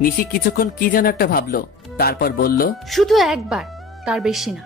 নিশি কিছুক্ষণ কি যেন একটা ভাবলো, তারপর বলল, শুধু একবার, তার বেশি না।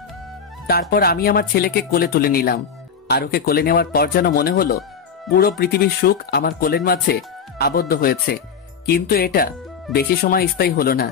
তারপর আমি আমার ছেলেকে কোলে তুলে নিলাম, আর ওকে কোলে নেওয়ার পর যেন মনে হলো পুরো পৃথিবীর সুখ আমার কোলের মাঝে আবদ্ধ হয়েছে। কিন্তু এটা বেশি সময় স্থায়ী হলো না।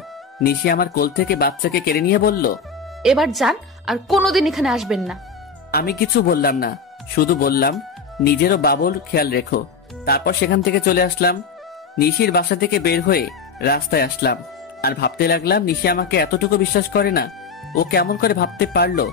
নিশি আমার কোল থেকে বাচ্চাকে কেড়ে নিয়ে বলল, এবার যান, আর কোনোদিন এখানে আসবেন না। আমি কিছু বললাম না, শুধু বললাম নিজেরও বাবুর খেয়াল রেখো। তারপর সেখান থেকে চলে আসলাম। নিশির বাসা থেকে বের হয়ে রাস্তায় আসলাম আর ভাবতে লাগলাম, নিশি আমাকে এতটুকু বিশ্বাস করে না। ও কেমন করে ভাবতে পারলো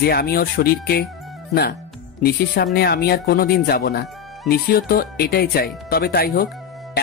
যে আমি ওর শরীরকে? না, নিশির সামনে আমি আর কোনোদিন যাব না। নিশিও তো এটাই চাই। তবে তাই হোক।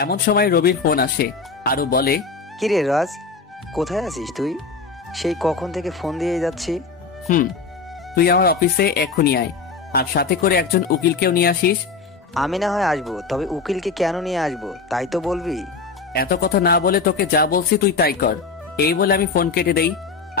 এমন সময় রবির ফোন আসে আরো বলে, কিরে রাজ, কোথায় আছিস তুই? সেই কখন থেকে ফোন দিয়ে যাচ্ছি। তুই আমার অফিসে এখনই আয়, আর সাথে করে একজন উকিলকেও নিয়ে আসিস। আমি না হয় আসবো, তবে উকিলকে কেন নিয়ে আসবো তাই তো বলবি। এত কথা না বলে তোকে যা বলছি তুই তাই কর। এই বলে আমি ফোন কেটে দেই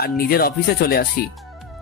আর নিজের অফিসে চলে আসি।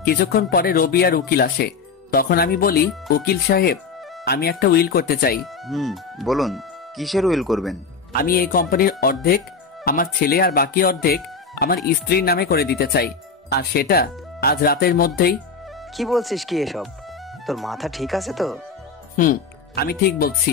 কিছুক্ষণ পরে রবি আর উকিল আসে। তখন আমি বলি, উকিল সাহেব, আমি একটা উইল করতে চাই। বলুন, কিসের উইল করবেন? আমি এই কোম্পানির অর্ধেক আমার ছেলে আর বাকি অর্ধেক আমার স্ত্রীর নামে করে দিতে চাই, আর সেটা আজ রাতের মধ্যেই। কি বলছিস কি এসব? তোর মাথা ঠিক আছে তো? আমি ঠিক বলছি,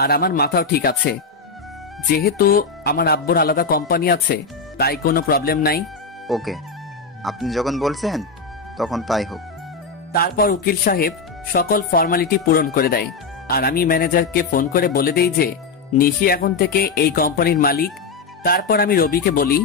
আর আমার মাথাও ঠিক আছে। যেহেতু আমার আব্বুর আলাদা কোম্পানি আছে, তাই কোনো প্রবলেম নাই। ওকে, আপনি যখন বলছেন তখন তাই হোক। তারপর উকিল সাহেব সকল ফর্মালিটি পূরণ করে দেয়, আর আমি ম্যানেজারকে ফোন করে বলে দেই যে নিশি এখন থেকে এই কোম্পানির মালিক। তারপর আমি রবিকে বলি,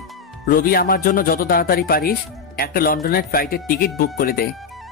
রবি আমার জন্য যত তাড়াতাড়ি পারিস একটা লন্ডনের ফ্লাইটের টিকিট বুক করে দে,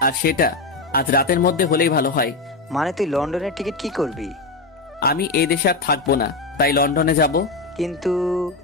আর সেটা আজ রাতের মধ্যে হলেই ভালো হয়। মানে তুই লন্ডনের টিকিট কি করবি? আমি এই দেশে আর থাকবো না, তাই লন্ডনে যাব। কিন্তু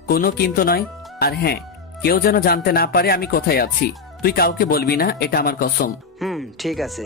কোনো কিন্তু নয়, আর হ্যাঁ, কেউ যেন জানতে না পারে আমি কোথায় আছি। তুই কাউকে বলবি না, এটা আমার কসম। ঠিক আছে।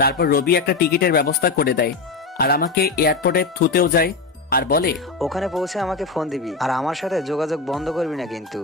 তারপর রবি একটা টিকিটের ব্যবস্থা করে দেয়, আর আমাকে এয়ারপোর্টে থুতেও যায়, আর বলে ওখানে পৌঁছে আমাকে ফোন দিবি, আর আমার সাথে যোগাযোগ বন্ধ করবি না কিন্তু।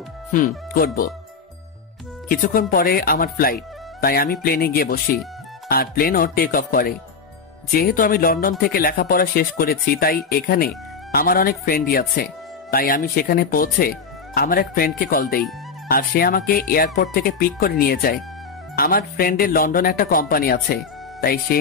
করব। কিছুক্ষণ পরে আমার ফ্লাইট, তাই আমি প্লেনে গিয়ে বসি, আর প্লেনও টেক অফ করে। যেহেতু আমি লন্ডন থেকে লেখাপড়া শেষ করেছি, তাই এখানে আমার অনেক ফ্রেন্ডই আছে। তাই আমি সেখানে পৌঁছে আমার এক ফ্রেন্ডকে কল দেই, আর সে আমাকে এয়ারপোর্ট থেকে পিক করে নিয়ে যায়। আমার ফ্রেন্ডের লন্ডনে একটা কোম্পানি আছে, তাই সে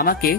আমাকে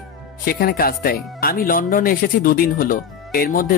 সেখানে কাজ দেয়। আমি লন্ডনে এসেছি 2 দিন হলো। এর মধ্যে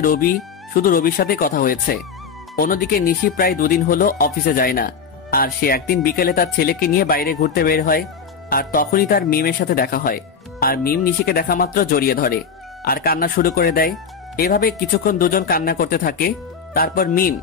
শুধু রবির সাথে কথা হয়েছে। অন্যদিকে নিশি প্রায় 2 দিন হলো অফিসে যায় না, আর সে একদিন বিকেলে তার ছেলেকে নিয়ে বাইরে ঘুরতে বের হয়, আর তখনই তার মিমের সাথে দেখা হয়। আর মিম নিশিকে দেখা মাত্র জড়িয়ে ধরে আর কান্না শুরু করে দেয়। এভাবে কিছুক্ষণ দুজন কান্না করতে থাকে। তারপর মিম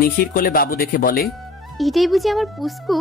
নিশির কোলে বাবু দেখে বলে, এটাই বুঝি আমার পুস্কু?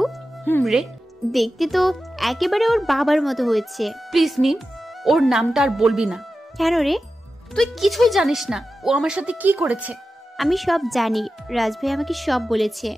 রে, দেখতে তো একেবারে ওর বাবার মতো হয়েছে। প্লিজ মিম, ওর নামটা আর বলবি না। কেন রে? তুই কিছুই জানিস না ও আমার সাথে কি করেছে। আমি সব জানি, রাজ ভাই আমাকে সব বলেছে।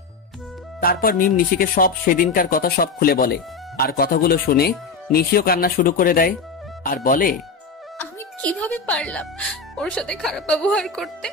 তারপর মিম নিশিকে সব সেদিনকার কথা সব খুলে বলে, আর কথাগুলো শুনে নিশিও কান্না শুরু করে দেয়, আর বলে, আমি কিভাবে পারলাম ওর সাথে খারাপ ব্যবহার করতে?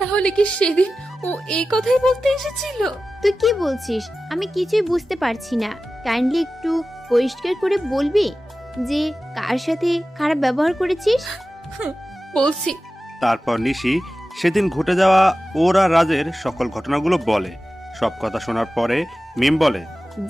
তাহলে কি সেদিন ও এই কথাই বলতে এসেছিল? তুই কি বলছিস? আমি কিছুই বুঝতে পারছি না। কাইন্ডলি একটু পরিষ্কার করে বলবি যে কার সাথে খারাপ ব্যবহার করেছিস? বলছি। তারপর নিশি সেদিন ঘটে যাওয়া ওর আর রাজের সকল ঘটনাগুলো বলে। সব কথা শোনার পরে মিম বলে,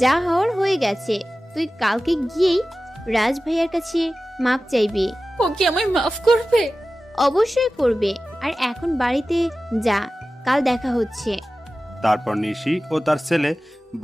যা হওয়ার হয়ে গেছে, তুই কালকে গিয়েই রাজ ভাইয়ার কাছে মাপ চাইবি। ও কি আমায় মাফ করবে? অবশ্যই করবে। আর এখন বাড়িতে যা, কাল দেখা হচ্ছে। তারপর নিশি ও তার ছেলে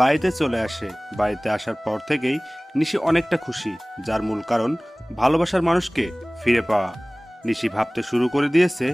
বাড়িতে চলে আসে। বাড়িতে আসার পর থেকেই নিশি অনেকটা খুশি, যার মূল কারণ ভালোবাসার মানুষকে ফিরে পাওয়া। নিশি ভাবতে শুরু করে দিয়েছে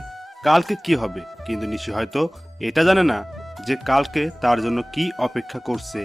কালকে কি হবে, কিন্তু নিশি হয়তো এটা জানে না যে কালকে তার জন্য কি অপেক্ষা করছে।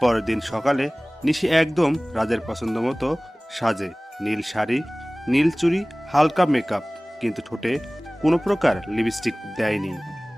পরের দিন সকালে নিশি একদম রাজের পছন্দ মতো সাজে। নীল শাড়ি, নীল চুড়ি, হালকা মেকআপ, কিন্তু ঠোঁটে কোনো প্রকার লিপস্টিক দেয়নি,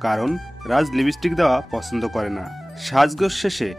কারণ রাজ লিপস্টিক দেওয়া পছন্দ করে না। সাজগোজ শেষে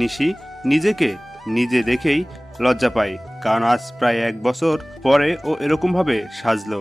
নিশি নিজেকে নিজে দেখেই লজ্জা পায়, কারণ আজ প্রায় 1 বছর পরে ও এরকমভাবে সাজলো।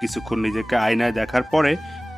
কিছুক্ষণ নিজেকে আয়নায় দেখার পরে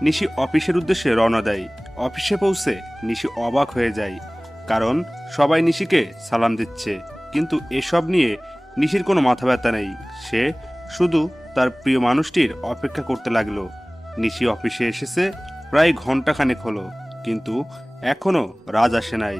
নিশি অফিসের উদ্দেশ্যে রওনা দেয়। অফিসে পৌঁছে নিশি অবাক হয়ে যায়, কারণ সবাই নিশিকে সালাম দিচ্ছে, কিন্তু এসব নিয়ে নিশির কোনো মাথা ব্যথা নেই। সে শুধু তার প্রিয় মানুষটির অপেক্ষা করতে লাগলো। নিশি অফিসে এসেছে প্রায় ঘন্টাখানেক হলো, কিন্তু এখনো রাজ আসে নাই।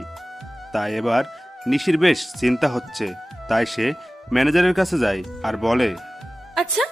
তাই এবার নিশির বেশ চিন্তা হচ্ছে। তাই সে ম্যানেজারের কাছে যায় আর বলে, আচ্ছা,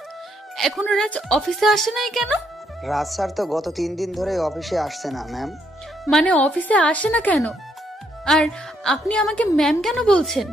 এখনো রাজ অফিসে আসে নাই কেন? রাজ স্যার তো গত 3 দিন ধরে অফিসে আসছে না ম্যাম। মানে অফিসে আসে না কেন? আর আপনি আমাকে ম্যাম কেন বলছেন?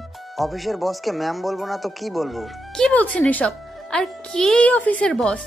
অফিসের বসকে ম্যাম বলবো না তো কি বলবো? কি বলছেন এসব? আর কে এই অফিসের বস?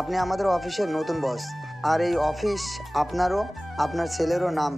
আপনি আমাদের অফিসের নতুন বস, আর এই অফিস আপনারও আপনার ছেলেরও নাম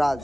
রাজ।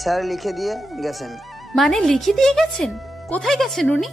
স্যার লিখে দিয়ে গেছেন। মানে লিখে দিয়ে গেছেন? কোথায় গেছেন উনি?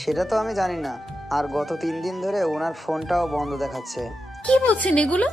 সেটা তো আমি জানি না। আর গত 3 দিন ধরে ওনার ফোনটাও বন্ধ দেখাচ্ছে। কি বলছেন এগুলো?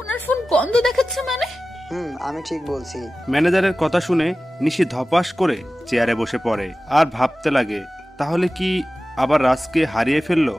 ওনার ফোন বন্ধ দেখাচ্ছে মানে? আমি ঠিক বলছি। ম্যানেজারের কথা শুনে নিশি ধপাস করে চেয়ারে বসে পড়ে আর ভাবতে লাগে, তাহলে কি আবার রাজকে হারিয়ে ফেললো?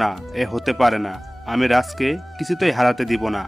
না, এ হতে পারে না। আমি রাজকে কিছুতেই হারাতে দিব না।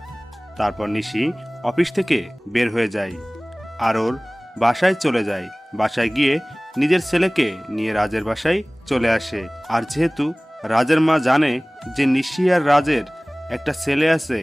তারপর নিশি অফিস থেকে বের হয়ে যায় আর ওর বাসায় চলে যায়। বাসায় গিয়ে নিজের ছেলেকে নিয়ে রাজের বাসায় চলে আসে। আর যেহেতু রাজের মা জানে যে নিশি আর রাজের একটা ছেলে আছে,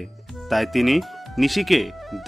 তাই তিনি নিশিকে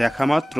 দেখা মাত্র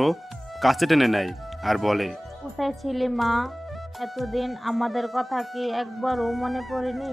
কাছে টেনে নেয় আর বলে, কোথায় ছিলে মা? এতদিন আমাদের কথা কি একবারও মনে পড়েনি?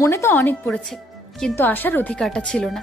মনে তো অনেক পড়েছে, কিন্তু আসার অধিকারটা ছিল না।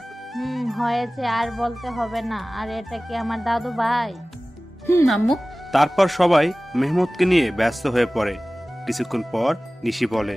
হয়েছে, আর বলতে হবে না। আর এটা কি আমার দাদু ভাই? আম্মু। তারপর সবাই মেহমুদকে নিয়ে ব্যস্ত হয়ে পড়ে। কিছুক্ষণ পর নিশি বলে,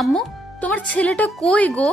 আম্মু, তোমার ছেলেটা কই গো?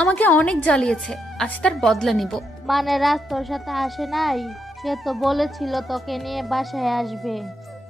আমাকে অনেক জ্বালিয়েছে, আজ তার বদলা নিব। মানে রাজ তোর সাথে আসে নাই? সে তো বলেছিল তোকে নিয়ে বাসায় আসবে,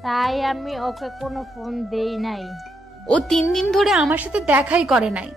তাই আমি ওকে কোনো ফোন দেই নাই। ও 3 দিন ধরে আমার সাথে দেখাই করে নাই,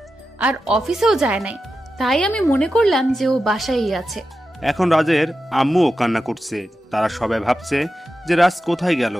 আর অফিসেও যায় নাই, তাই আমি মনে করলাম যে ও বাসায়ই আছে। এখন রাজের আম্মুও কান্না করছে। তারা সবাই ভাবছে যে রাজ কোথায় গেল।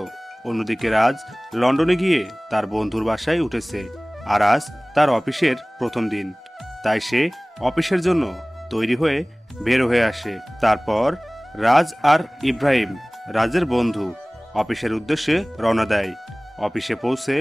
অন্যদিকে রাজ লন্ডনে গিয়ে তার বন্ধুর বাসায় উঠেছে, আর আজ তার অফিসের প্রথম দিন, তাই সে অফিসের জন্য তৈরি হয়ে বের হয়ে আসে। তারপর রাজ আর ইব্রাহিম, রাজের বন্ধু, অফিসের উদ্দেশ্যে রওনা দেয়। অফিসে পৌঁছে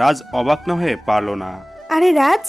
রাজ অবাক না হয়ে পারল না। আরে রাজ,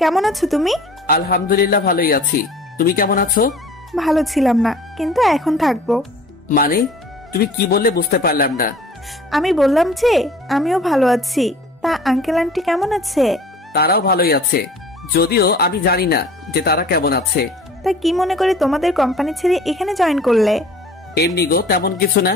কেমন আছো তুমি? আলহামদুলিল্লাহ ভালোই আছি। তুমি কেমন আছো? ভালো ছিলাম না, কিন্তু এখন থাকবো। মানে তুমি কি বললে বুঝতে পারলাম না। আমি বললাম যে আমিও ভালো আছি। তা আঙ্কেল আন্টি কেমন আছে? তারাও ভালোই আছে, যদিও আমি জানি না যে তারা কেমন আছে। তা কি মনে করে তোমাদের কোম্পানি ছেড়ে এখানে জয়েন করলে? এমনি গো, তেমন কিছু না।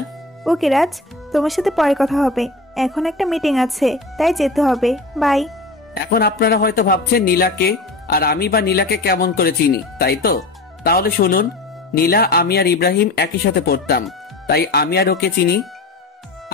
ওকে রাজ, তোমার সাথে পরে কথা হবে, এখন একটা মিটিং আছে, তাই যেতে হবে। বাই। এখন আপনারা হয়তো ভাবছেন নীলাকে আর আমি বা নীলাকে কেমন করে চিনি, তাই তো? তাহলে শুনুন, নীলা, আমি আর ইব্রাহিম একই সাথে পড়তাম, তাই আমি আর ওকে চিনি।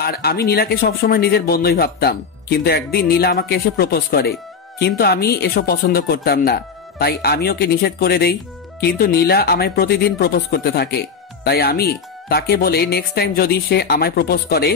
আর আমি নীলাকে সবসময় নিজের বন্ধুই ভাবতাম, কিন্তু একদিন নীলা আমাকে এসে প্রপোজ করে, কিন্তু আমি এসব পছন্দ করতাম না, তাই আমি ওকে নিষেধ করে দেই। কিন্তু নীলা আমায় প্রতিদিন প্রপোজ করতে থাকে, তাই আমি তাকে বলে নেক্সট টাইম যদি সে আমায় প্রপোজ করে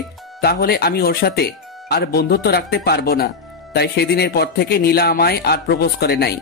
তাহলে আমি ওর সাথে আর বন্ধুত্ব রাখতে পারবো না। তাই সেদিনের পর থেকে নীলা আমায় আর প্রপোজ করে নাই।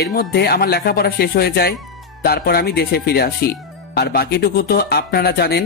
এর মধ্যে আমার লেখাপড়া শেষ হয়ে যায়, তারপর আমি দেশে ফিরে আসি। আর বাকিটুকু তো আপনারা জানেন।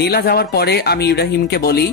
নীলা যাওয়ার পরে আমি ইব্রাহিমকে বলি,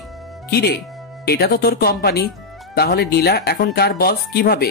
কি রে, এটা তো তোর কোম্পানি, তাহলে নীলা এখন কার বস কিভাবে?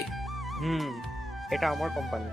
এটা আমার কোম্পানি,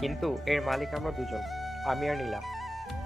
কিন্তু এর মালিক আমরা দুজন, আমি আর নীলা।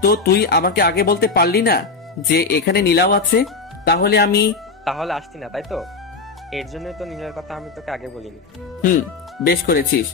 তো তুই আমাকে আগে বলতে পারলি না যে এখানে নীলাও আছে? তাহলে আসতি না, তাই তো? এর জন্য তো নীলার কথা আমি তোকে আগে বলিনি। বেশ করেছিস।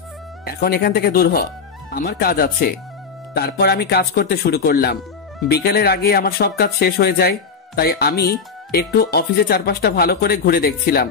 এখন এখান থেকে দূর হ, আমার কাজ আছে। তারপর আমি কাজ করতে শুরু করলাম। বিকেলের আগে আমার সব কাজ শেষ হয়ে যায়, তাই আমি একটু অফিসে চারপাশটা ভালো করে ঘুরে দেখছিলাম।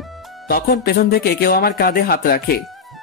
তখন পেছন থেকে কেউ আমার কাঁধে হাত রাখে।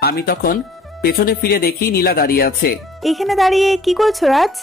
আমি তখন পেছনে ফিরে দেখি নীলা দাঁড়িয়ে আছে। এখানে দাঁড়িয়ে কি করছো রাজ?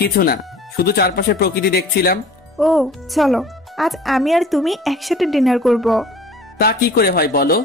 কিছু না, শুধু চারপাশের প্রকৃতি দেখছিলাম। ও চলো, আজ আমি আর তুমি একসাথে ডিনার করব। তা কি করে হয় বলো?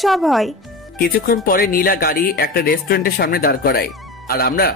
সব হয়। কিছুক্ষণ পরে নীলা গাড়ি একটা রেস্টুরেন্টের সামনে দাঁড় করায়, আর আমরা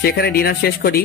সেখানে ডিনার শেষ করি।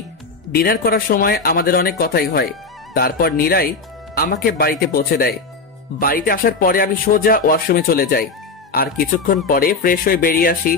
ডিনার করার সময় আমাদের অনেক কথাই হয়। তারপর নীলাই আমাকে বাড়িতে পৌঁছে দেয়। বাড়িতে আসার পরে আমি সোজা ওয়াশরুমে চলে যাই, আর কিছুক্ষণ পরে ফ্রেশ হয়ে বেরিয়ে আসি।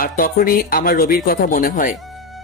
আর তখনই আমার রবির কথা মনে হয়।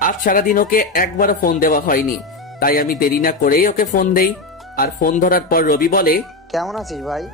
আজ সারাদিন ওকে একবারও ফোন দেওয়া হয়নি, তাই আমি দেরি না করেই ওকে ফোন দেই। আর ফোন ধরার পর রবি বলে, কেমন আছিস ভাই?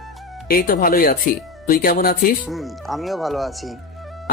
এই তো ভালোই আছি, তুই কেমন আছিস? আমিও ভালো আছি।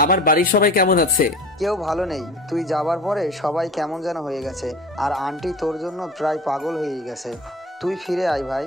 আমার বাড়ির সবাই কেমন আছে? কেউ ভালো নেই, তুই যাবার পরে সবাই কেমন যেন হয়ে গেছে। আর আন্টি তোর জন্য প্রায় পাগল হয়ে গেছে। তুই ফিরে আয় ভাই।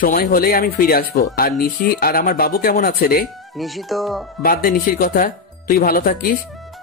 সময় হলেই আমি ফিরে আসবো। আর নিশি আর আমার বাবু কেমন আছে রে? নিশি তো বাদ দে নিশির কথা, তুই ভালো থাকিস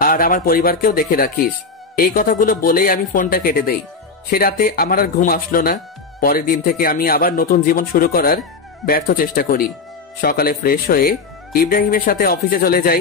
আর আমার পরিবারকেও দেখে রাখিস। এই কথাগুলো বলেই আমি ফোনটা কেটে দেই। সে রাতে আমার আর ঘুম আসলো না। পরের দিন থেকে আমি আবার নতুন জীবন শুরু করার ব্যর্থ চেষ্টা করি। সকালে ফ্রেশ হয়ে ইব্রাহিমের সাথে অফিসে চলে যাই।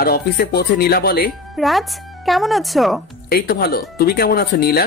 আর অফিসে পৌঁছে নীলা বলে, রাজ কেমন আছো? এই তো ভালো, তুমি কেমন আছো নীলা?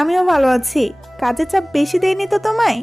আমিও ভালো আছি। কাজের চাপ বেশি দেয়নি তো তোমায়?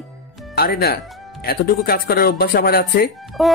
আরে না, এতটুকু কাজ করার অভ্যাস আমার আছে। ও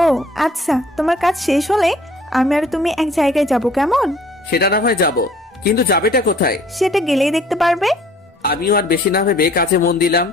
আচ্ছা, তোমার কাজ শেষ হলে আমি আর তুমি এক জায়গায় যাব, কেমন? সেটা না হয় যাবো, কিন্তু যাবেটা কোথায়? সেটা গেলেই দেখতে পারবে। আমিও আর বেশি না ভেবে কাজে মন দিলাম।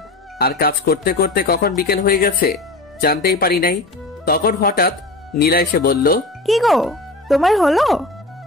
আর কাজ করতে করতে কখন বিকেল হয়ে গেছে জানতেই পারি নাই। তখন হঠাৎ নীলা এসে বলল, কি গো, তোমার হলো?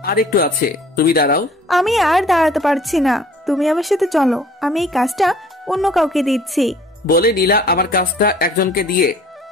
আর একটু আছে, তুমি দাঁড়াও। আমি আর দাঁড়াতে পারছি না, তুমি আমার সাথে চলো, আমি এই কাজটা অন্য কাউকে দিচ্ছি। বলে নীলা আমার কাজটা একজনকে দিয়ে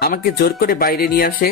আমাকে জোর করে বাইরে নিয়ে আসে।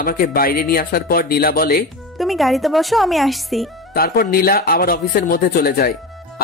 আমাকে বাইরে নিয়ে আসার পর নীলা বলে, তুমি গাড়িতে বসো, আমি আসছি। তারপর নীলা আমার অফিসের মধ্যে চলে যায়,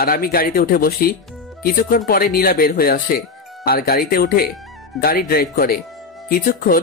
আর আমি গাড়িতে উঠে বসি। কিছুক্ষণ পরে নীলা বের হয়ে আসে আর গাড়িতে উঠে গাড়ি ড্রাইভ করে। কিছুক্ষণ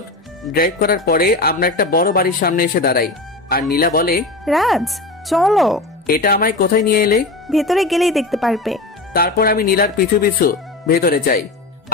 ড্রাইভ করার পরে আমরা একটা বড় বাড়ির সামনে এসে দাঁড়াই, আর নীলা বলে, রাজ চলো। এটা আমায় কোথায় নিয়ে এলে? ভেতরে গেলেই দেখতে পারবে। তারপর আমি নীলার পিছু পিছু ভেতরে যাই,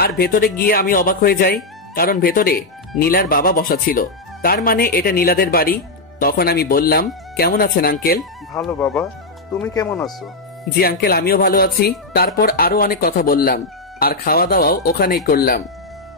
আর ভেতরে গিয়ে আমি অবাক হয়ে যাই, কারণ ভেতরে নীলার বাবা বসা ছিল। তার মানে এটা নীলাদের বাড়ি। তখন আমি বললাম, কেমন আছেন আঙ্কেল? ভালো বাবা, তুমি কেমন আছো? জি আঙ্কেল, আমিও ভালো আছি। তারপর আরো অনেক কথা বললাম, আর খাওয়া দাওয়াও ওখানেই করলাম।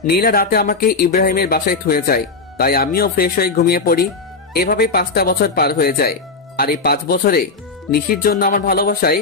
নীলা রাতে আমাকে ইব্রাহিমের বাসায় থুয়ে যায়, তাই আমিও ফ্রেশ হয়ে ঘুমিয়ে পড়ি। এভাবে 5টা বছর পার হয়ে যায়, আর এই 5 বছরে নিশির জন্য আমার ভালোবাসায়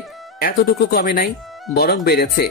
এতটুকু কমে নাই, বরং বেড়েছে।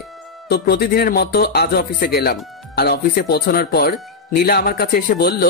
তো প্রতিদিনের মতো আজও অফিসে গেলাম, আর অফিসে পৌঁছানোর পর নীলা আমার কাছে এসে বলল,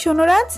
শোনো রাজ,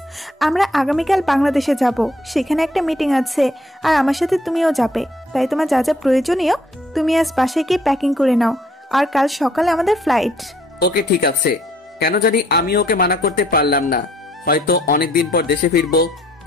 আমরা আগামীকাল বাংলাদেশে যাব। সেখানে একটা মিটিং আছে, আর আমার সাথে তুমিও যাবে। তাই তোমার যা যা প্রয়োজনীয় তুমি আজ বাসায় গিয়ে প্যাকিং করে নাও, আর কাল সকালে আমাদের ফ্লাইট। ওকে ঠিক আছে। কেন জানি আমি ওকে মানা করতে পারলাম না, হয়তো অনেকদিন পর দেশে ফিরবো,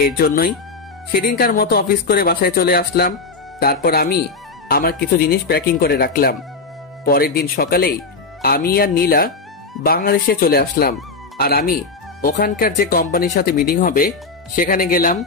এর জন্যই। সেদিনকার মতো অফিস করে বাসায় চলে আসলাম। তারপর আমি আমার কিছু জিনিস প্যাকিং করে রাখলাম। পরের দিন সকালেই আমি আর নীলা বাংলাদেশে চলে আসলাম, আর আমি ওখানকার যে কোম্পানির সাথে মিটিং হবে সেখানে গেলাম।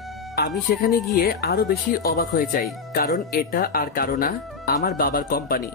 আমি সেখানে গিয়ে আরো বেশি অবাক হয়ে যাই, কারণ এটা আর কারো না, আমার বাবার কোম্পানি,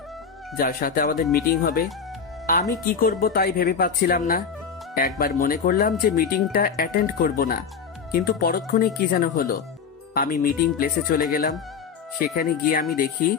যার সাথে আমাদের মিটিং হবে। আমি কি করব তাই ভেবে পাচ্ছিলাম না। একবার মনে করলাম যে মিটিংটা অ্যাটেন্ড করব না, কিন্তু পরক্ষণে কি যেন হলো। আমি মিটিং প্লেসে চলে গেলাম। সেখানে গিয়ে আমি দেখি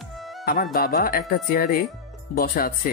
আমার বাবা একটা চেয়ারে বসা আছে,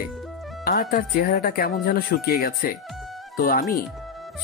আর তার চেহারাটা কেমন যেন শুকিয়ে গেছে। তো আমি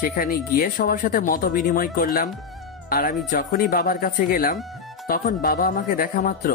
সেখানে গিয়ে সবার সাথে মত বিনিময় করলাম। আর আমি যখনই বাবার কাছে গেলাম, তখন বাবা আমাকে দেখা মাত্র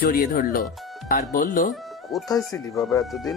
জড়িয়ে ধরলো আর বলল, কোথায় ছিলি বাবা এতদিন?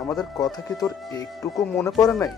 আমাদের কথা কি তোর একটুকু মনে পড়ে নাই?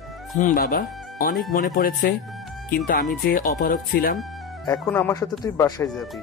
বাবা, অনেক মনে পড়েছে, কিন্তু আমি যে অপারগ ছিলাম। এখন আমার সাথে তুই বাসায় যাবি,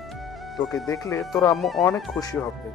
তোকে দেখলে তোর আম্মু অনেক খুশি হবে।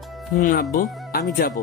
আব্বু, আমি যাব।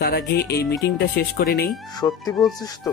তার আগে এই মিটিংটা শেষ করে নেই। সত্যি বলছিস তো?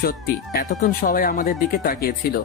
সত্যি। এতক্ষণ সবাই আমাদের দিকে তাকিয়েছিল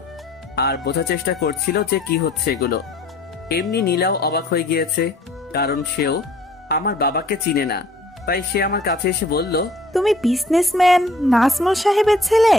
আর বোঝার চেষ্টা করছিল যে কি হচ্ছে এগুলো। এমনি নীলাও অবাক হয়ে গিয়েছে, কারণ সেও আমার বাবাকে চিনে না। তাই সে আমার কাছে এসে বলল, তুমি বিজনেসম্যান নাজমুল সাহেবের ছেলে?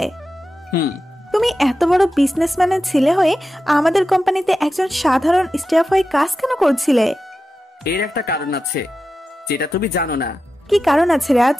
তুমি এত বড় বিজনেসম্যানের ছেলে হয়ে আমাদের কোম্পানিতে একজন সাধারণ স্টাফ হয়ে কাজ কেন করছিলে? এর একটা কারণ আছে, যেটা তুমি জানো না। কি কারণ আছে রাজ?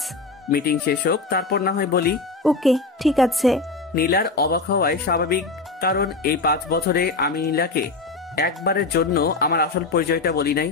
মিটিং শেষ হোক, তারপর না হয় বলি। ওকে, ঠিক আছে। নীলার অবাক হওয়ায় স্বাভাবিক, কারণ এই 5 বছরে আমি নীলাকে একবারের জন্য আমার আসল পরিচয়টা বলি নাই।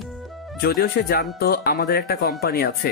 যদিও সে জানতো আমাদের একটা কোম্পানি আছে।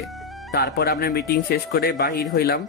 তারপর আমরা মিটিং শেষ করে বাহির হইলাম,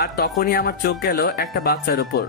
আর তখনই আমার চোখ গেল একটা বাচ্চার উপর।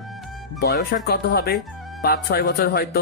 বয়স আর কত হবে, 5-6 বছর হয়তো,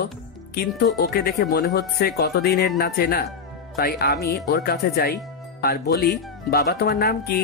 কিন্তু ওকে দেখে মনে হচ্ছে কতদিনের না চেনা। তাই আমি ওর কাছে যাই আর বলি, বাবা তোমার নাম কি?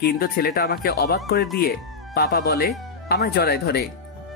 কিন্তু ছেলেটা আমাকে অবাক করে দিয়ে পাপা বলে, আমায় জড়ায় ধরে।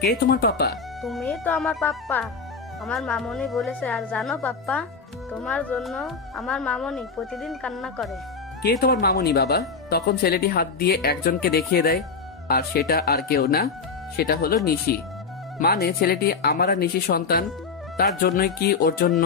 কে তোমার পাপা? তুমি তো আমার পাপ্পা, আমার মামনি বলেছে। আর জানো পাপ্পা, তোমার জন্য আমার মামনি প্রতিদিন কান্না করে। কে তোমার মামনি বাবা? তখন ছেলেটি হাত দিয়ে একজনকে দেখিয়ে দেয়, আর সেটা আর কেউ না, সেটা হলো নিশি। মানে ছেলেটি আমার আর নিশি সন্তান, তার জন্যই কি ওর জন্য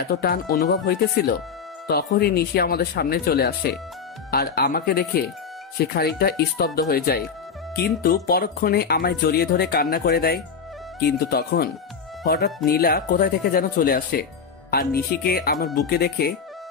এত টান অনুভব হইতেছিল। তখনই নিশি আমাদের সামনে চলে আসে, আর আমাকে দেখে সে খানিকটা স্তব্ধ হয়ে যায়, কিন্তু পরক্ষণে আমায় জড়িয়ে ধরে কান্না করে দেয়। কিন্তু তখন হঠাৎ নীলা কোথায় থেকে যেন চলে আসে, আর নিশিকে আমার বুকে দেখে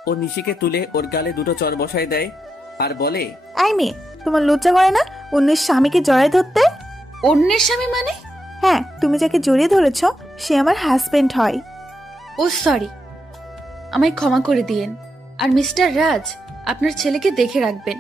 ও নিশিকে তুলে ওর গালে 2টো চড় বসায় দেয়, আর বলে, আই মেয়ে, তোমার লজ্জা করে না অন্যের স্বামীকে জড়ায় ধরতে? অন্যের স্বামী মানে? হ্যাঁ, তুমি যাকে জড়িয়ে ধরেছ সে আমার হাজবেন্ড হয়। ও সরি, আমায় ক্ষমা করে দিয়েন। আর মিস্টার রাজ, আপনার ছেলেকে দেখে রাখবেন।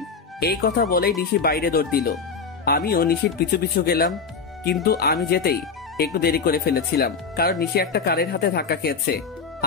এই কথা বলেই নিশি বাইরে দৌড় দিল। আমিও নিশির পিছু পিছু গেলাম, কিন্তু আমি যেতেই একটু দেরি করে ফেলেছিলাম, কারণ নিশি একটা কারের হাতে ধাক্কা খেয়েছে,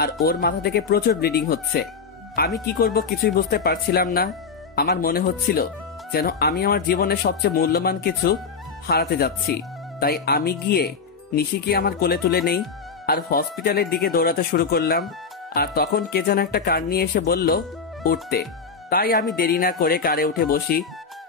আর ওর মাথা থেকে প্রচুর ব্লিডিং হচ্ছে। আমি কি করব কিছুই বুঝতে পারছিলাম না। আমার মনে হচ্ছিল যেন আমি আমার জীবনের সবচেয়ে মূল্যবান কিছু হারাতে যাচ্ছি। তাই আমি গিয়ে নিশিকে আমার কোলে তুলে নেই, আর হসপিটালের দিকে দৌড়াতে শুরু করলাম। আর তখন কে যেন একটা কার নিয়ে এসে বলল উঠতে। তাই আমি দেরি না করে কারে উঠে বসি,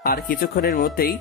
আর কিছুক্ষণের মধ্যেই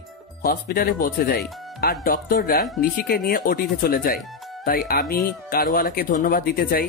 হসপিটালে পৌঁছে যাই, আর ডক্টররা নিশিকে নিয়ে ওটিতে চলে যায়। তাই আমি কারওয়ালাকে ধন্যবাদ দিতে চাই,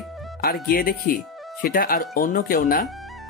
আর গিয়ে দেখি সেটা আর অন্য কেউ না,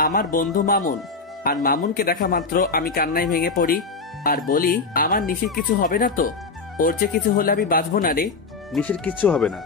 আমার বন্ধু মামুন। আর মামুনকে দেখা মাত্র আমি কান্নায় ভেঙে পড়ি আর বলি, আমার নিশির কিছু হবে না তো? ওর যে কিছু হলে আমি বাঁচবো না রে। নিশির কিচ্ছু হবে না।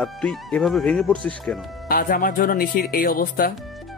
আর তুই এভাবে ভেঙে পড়ছিস কেন? আজ আমার জন্য নিশির এই অবস্থা,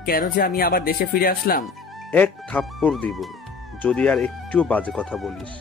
কেন যে আমি আবার দেশে ফিরে আসলাম। এক থাপ্পড় দিব যদি আর একটুও বাজে কথা বলিস।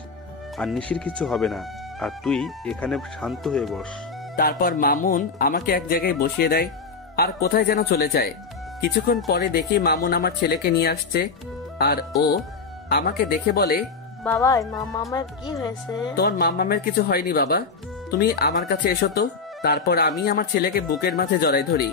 আর নিশির কিছু হবে না, আর তুই এখানে শান্ত হয়ে বস। তারপর মামুন আমাকে এক জায়গায় বসিয়ে দেয় আর কোথায় যেন চলে যায়। কিছুক্ষণ পরে দেখি মামুন আমার ছেলেকে নিয়ে আসছে, আর ও আমাকে দেখে বলে, বাবা মামার কি হয়েছে? তোর মামামের কিছু হয়নি বাবা, তুমি আমার কাছে এসো তো। তারপর আমি আমার ছেলেকে বুকের মাঝে জড়াই ধরি।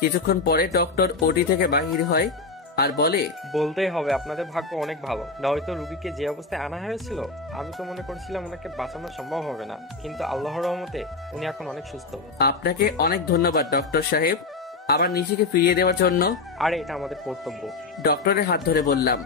কিছুক্ষণ পরে ডক্টর ওটি থেকে বাহির হয় আর বলে, বলতেই হবে আপনাদের ভাগ্য অনেক ভালো, নয়তো রুগীকে যে অবস্থায় আনা হয়েছিল আমি তো মনে করেছিলাম ওনাকে বাঁচানো সম্ভব হবে না, কিন্তু আল্লাহর রহমতে উনি এখন অনেক সুস্থ। আপনাকে অনেক ধন্যবাদ ডক্টর সাহেব, আমার নিশিকে ফিরিয়ে দেওয়ার জন্য। আরে এটা আমাদের কর্তব্য। ডক্টরের হাত ধরে বললাম,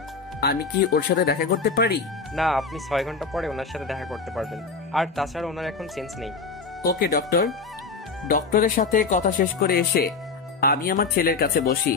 আমি কি ওর সাথে দেখা করতে পারি? না, আপনি 6 ঘন্টা পরে ওনার সাথে দেখা করতে পারবেন, আর তাছাড়া ওনার এখন সেন্স নেই। ওকে ডক্টর। ডক্টরের সাথে কথা শেষ করে এসে আমি আমার ছেলের কাছে বসি।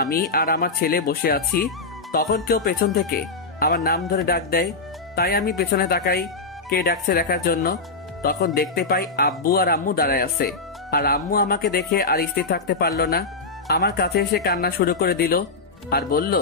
আমি আর আমার ছেলে বসে আছি, তখন কেউ পেছন থেকে আমার নাম ধরে ডাক দেয়। তাই আমি পেছনে তাকাই কে ডাকছে দেখার জন্য। তখন দেখতে পাই আব্বু আর আম্মু দাঁড়ায় আছে। আর আম্মু আমাকে দেখে আর স্থির থাকতে পারলো না, আমার কাছে এসে কান্না শুরু করে দিল আর বলল,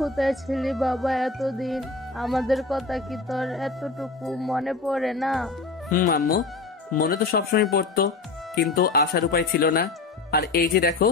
কোথায় ছিলি বাবা এতদিন? আমাদের কথা কি তোর এতটুকু মনে পড়ে না? আম্মু, মনে তো সবসময় পড়তো, কিন্তু আসার উপায় ছিল না। আর এই যে দেখো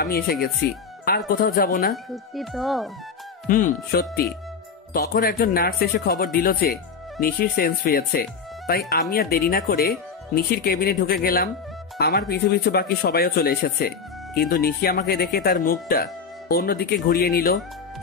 আমি এসে গেছি, আর কোথাও যাব না। সত্যি তো? সত্যি। তখন একজন নার্স এসে খবর দিল যে নিশির সেন্স ফিরেছে। তাই আমি আর দেরি না করে নিশির কেবিনে ঢুকে গেলাম। আমার পিছু পিছু বাকি সবাইও চলে এসেছে, কিন্তু নিশি আমাকে দেখে তার মুখটা অন্যদিকে ঘুরিয়ে নিল।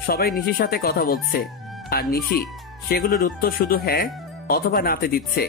সবাই নিশির সাথে কথা বলছে, আর নিশি সেগুলোর উত্তর শুধু হ্যাঁ অথবা নাতে দিচ্ছে,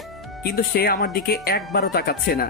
কিন্তু সে আমার দিকে একবারও তাকাচ্ছে না।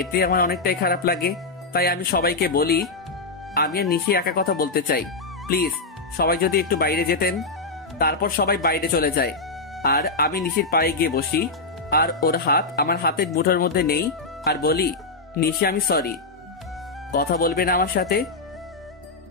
এতে আমার অনেকটাই খারাপ লাগে। তাই আমি সবাইকে বলি, আমি আর নিশি একা কথা বলতে চাই, প্লিজ সবাই যদি একটু বাইরে যেতেন। তারপর সবাই বাইরে চলে যায়, আর আমি নিশির পায়ে গিয়ে বসি, আর ওর হাত আমার হাতের মুঠোর মধ্যে নেই, আর বলি, নিশি আমি সরি, কথা বলবে না আমার সাথে?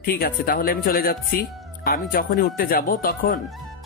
ঠিক আছে, তাহলে আমি চলে যাচ্ছি। আমি যখনই উঠতে যাব তখন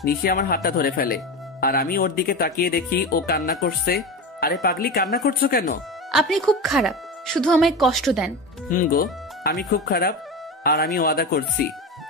নিশি আমার হাতটা ধরে ফেলে, আর আমি ওর দিকে তাকিয়ে দেখি ও কান্না করছে। আরে পাগলি, কান্না করছো কেন? আপনি খুব খারাপ, শুধু আমায় কষ্ট দেন। গো, আমি খুব খারাপ, আর আমি ওয়াদা করছি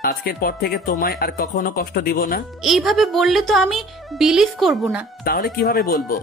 আজকের পর থেকে তোমায় আর কখনো কষ্ট দিব না। এইভাবে বললে তো আমি বিলিভ করব না। তাহলে কিভাবে বলবো?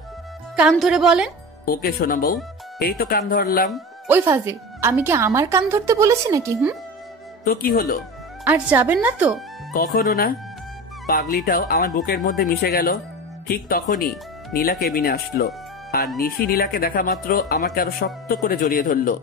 কান ধরে বলেন। ওকে শোনা বউ, এই তো কান ধরলাম। ওই ফাজিল, আমি কি আমার কান ধরতে বলেছি নাকি? তো কি হলো? আর যাবেন না তো? কখনো না। পাগলিটাও আমার বুকের মধ্যে মিশে গেল। ঠিক তখনই নীলা কেবিনে আসলো, আর নিশি নীলাকে দেখা মাত্র আমাকে আরো শক্ত করে জড়িয়ে ধরলো।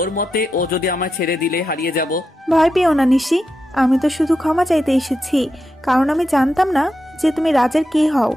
ওর মতে ও যদি আমায় ছেড়ে দিলে হারিয়ে যাব। ভয় পেও না নিশি, আমি তো শুধু ক্ষমা চাইতে এসেছি, কারণ আমি জানতাম না যে তুমি রাজের কে হও,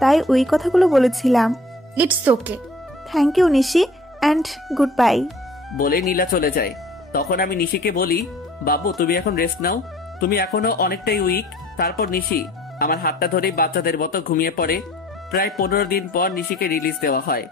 তাই ওই কথাগুলো বলেছিলাম। It's okay. Thank you Nishi, and goodbye. বলে নীলা চলে যায়। তখন আমি নিশিকে বলি, বাবু তুমি এখন রেস্ট নাও, তুমি এখনো অনেকটাই উইক। তারপর নিশি আমার হাতটা ধরেই বাচ্চাদের মতো ঘুমিয়ে পড়ে। প্রায় 15 দিন পর নিশিকে রিলিজ দেওয়া হয়,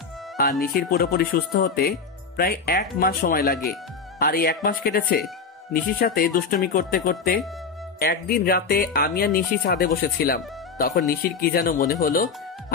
আর নিশির পুরোপুরি সুস্থ হতে প্রায় 1 মাস সময় লাগে। আর এই 1 মাস কেটেছে নিশির সাথে দুষ্টুমি করতে করতে। একদিন রাতে আমি আর নিশি ছাদে বসেছিলাম, তখন নিশির কি যেন মনে হলো,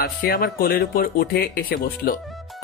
আর সে আমার কোলের উপর উঠে এসে বসলো,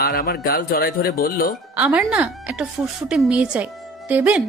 আর আমার গাল জড়ায় ধরে বলল, আমার না একটা ফুটফুটে মেয়ে চাই, দেবেন?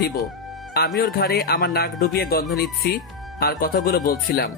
দিব। আমি ওর ঘাড়ে আমার নাক ডুবিয়ে গন্ধ নিচ্ছি আর কথাগুলো বলছিলাম,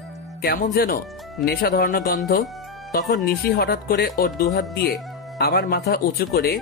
কেমন যেন নেশা ধরানো গন্ধ। তখন নিশি হঠাৎ করে ওর দুহাত দিয়ে আমার মাথা উঁচু করে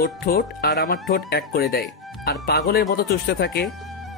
ওর ঠোঁট আর আমার ঠোঁট এক করে দেয়, আর পাগলের মতো চুষতে থাকে।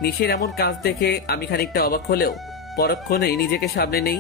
নিশির এমন কাজ দেখে আমি খানিকটা অবাক হলেও পরক্ষণেই নিজেকে সামনে নেই,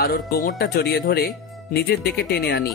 আর ওর কোমরটা জড়িয়ে ধরে নিজের দিকে টেনে আনি,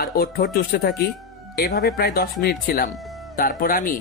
আর ওর ঠোঁট চুষতে থাকি। এভাবে প্রায় 10 মিনিট ছিলাম। তারপর আমি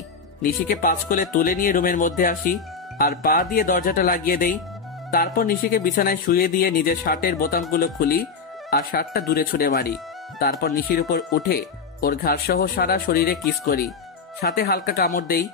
নিশিকে 5 কোলে তুলে নিয়ে রুমের মধ্যে আসি, আর পা দিয়ে দরজাটা লাগিয়ে দেই। তারপর নিশিকে বিছানায় শুয়ে দিয়ে নিজের শার্টের বোতামগুলো খুলি আর শার্টটা দূরে ছুঁড়ে মারি। তারপর নিশির উপর উঠে ওর ঘাড় সহ সারা শরীরে কিস করি, সাথে হালকা কামড় দেই,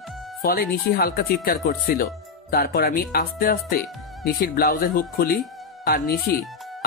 ফলে নিশি হালকা চিৎকার করছিল। তারপর আমি আস্তে আস্তে নিশির ব্লাউজের হুক খুলি, আর নিশি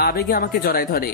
আবেগে আমাকে জড়ায় ধরে।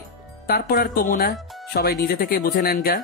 তারপর আর কমু না, সবাই নিজে থেকে বুঝে নেন গা।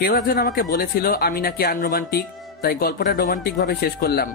কেউ একজন আমাকে বলেছিল আমি নাকি আনরোমান্টিক, তাই গল্পটা রোমান্টিক ভাবে শেষ করলাম,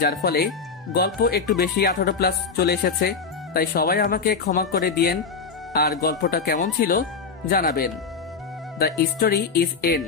যার ফলে গল্প একটু বেশি 18+ চলে এসেছে। তাই সবাই আমাকে ক্ষমা করে দিয়েন, আর গল্পটা কেমন ছিল জানাবেন। The story is and.